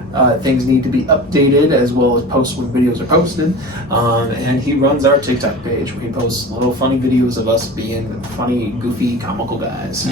things need to be updated, as well as posts when videos are posted. And he runs our TikTok page, where he posts little funny videos of us being funny, goofy, comical guys.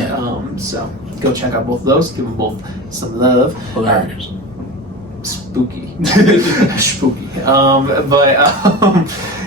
So go check out both of those. Give them both some love. Hilarious. Spooky.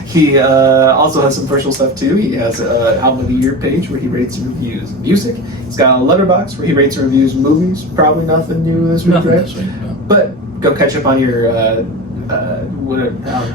He also has some personal stuff too. He has an Album of the Year page where he rates and reviews music. He's got a letterbox where he rates and reviews movies. Probably nothing new this week, right? No. But go catch up on your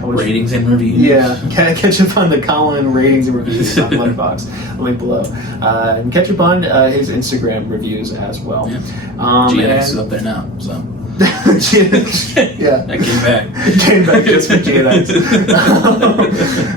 ratings and reviews. Yeah, catch up on the Colin ratings and reviews on Letterboxd, link below, and catch up on his Instagram reviews as well. GNX is up there now, so. Yeah, I came back just for GNX.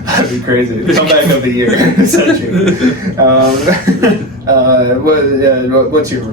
That'd be crazy. Comeback of the year, essentially. What's your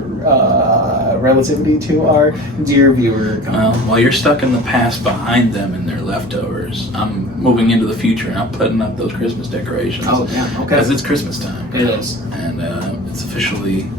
relativity to our dear viewer? Well, while you're stuck in the past behind them and their leftovers, I'm moving into the future and I'm putting up those Christmas decorations. Oh, yeah, okay. Because it's Christmas time. It is. And it's officially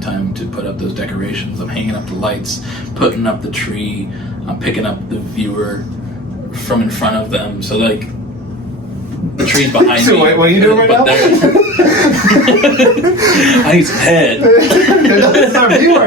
time to put up those decorations. I'm hanging up the lights, putting up the tree, I'm picking up the viewer from in front of them. So, like, the tree's behind so me. Wait, what are you doing right now? I need some head. That's our viewer.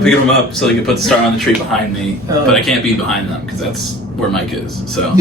Picking them up so they can put the star on the tree behind me. But I can't be behind them because that's where Mike is. So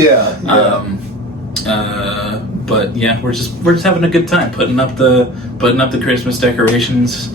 but yeah, we're just having a good time putting up the Christmas decorations,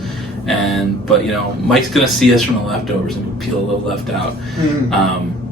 but Mike's gonna see us from the leftovers and peel a little left out,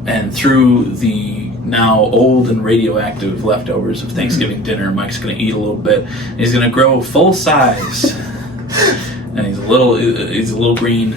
and through the now old and radioactive leftovers of Thanksgiving dinner, Mike's gonna eat a little bit. And he's gonna grow full size, and he's a little green.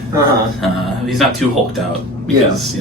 He's not too hulked out because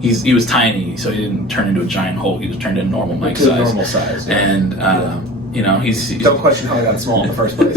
he was tiny, so he didn't turn into a giant Hulk. He just turned into normal Mike size. Normal size, yeah. And he's don't question how he got small in the first place.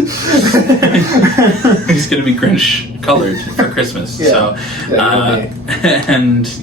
He's gonna be Grinch colored for Christmas. And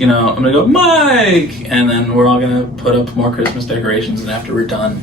I'm gonna go Mike, and then we're all gonna put up more Christmas decorations. And after we're done,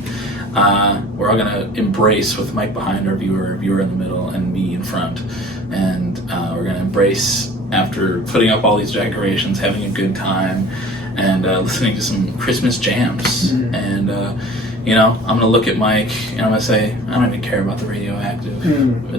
we're all gonna embrace with Mike behind our viewer in the middle, and me in front, and we're gonna embrace after putting up all these decorations, having a good time, and listening to some Christmas jams. And I'm gonna look at Mike and I'm gonna say, I don't even care about the radioactive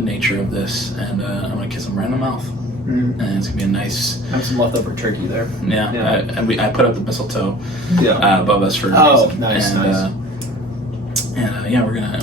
nature of this, and I'm gonna kiss him right in the mouth. And it's gonna be a nice. Have some leftover turkey there. I put up the mistletoe above us for a reason. Nice.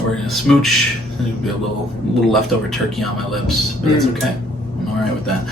We're gonna smooch. There'll be a little leftover turkey on my lips, but that's okay. I'm all right with that.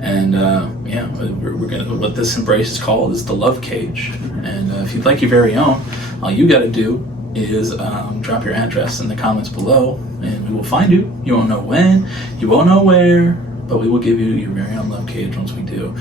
And we're gonna. What this embrace is called is the love cage. And if you'd like your very own, all you got to do is drop your address in the comments below, and we will find you. You won't know when, you won't know where, but we will give you your very own love cage once we do.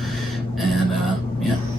And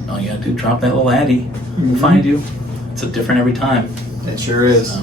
all you got to do, drop that little addy. We'll find you. It's different every time. It sure is. So,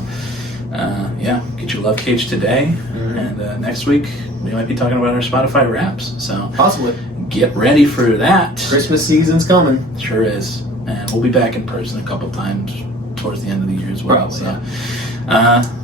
get your love cage today, and next week we might be talking about our Spotify Wraps. So possibly get ready for that. Christmas season's coming. Sure is, and we'll be back in person a couple times towards the end of the year as well. So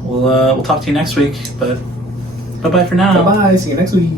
we'll talk to you next week. But bye bye for now. Bye bye. See you next week.